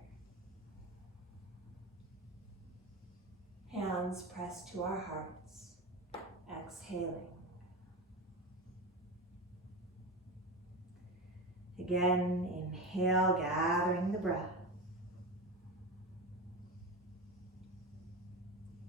Hands press to our hearts, exhaling. Again, inhale, gathering the breath.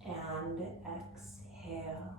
And exhale.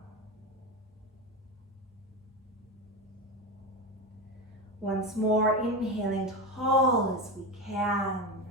Once more, inhaling tall as we can.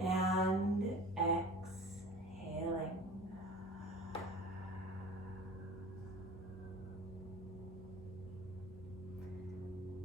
And exhaling.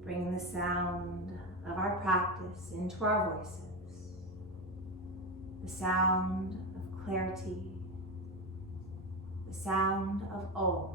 Bringing the sound of our practice into our voices. The sound of clarity. The sound of Om.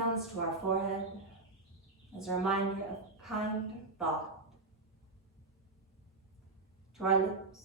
hands to our forehead as a reminder of kind thought. To our lips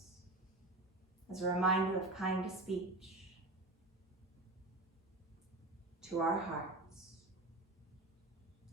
as a reminder of kind speech. To our hearts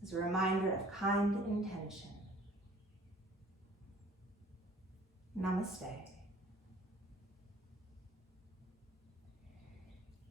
as a reminder of kind intention. Namaste.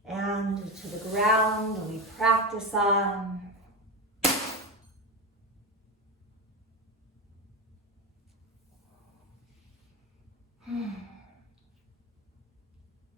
And to the ground we practice on.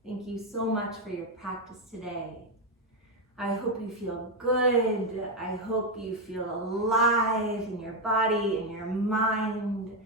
Thank you so much for your practice today. I hope you feel good. I hope you feel alive in your body, in your mind.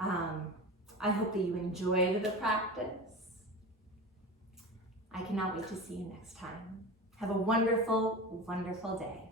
I hope that you enjoyed the practice. I cannot wait to see you next time. Have a wonderful, wonderful day.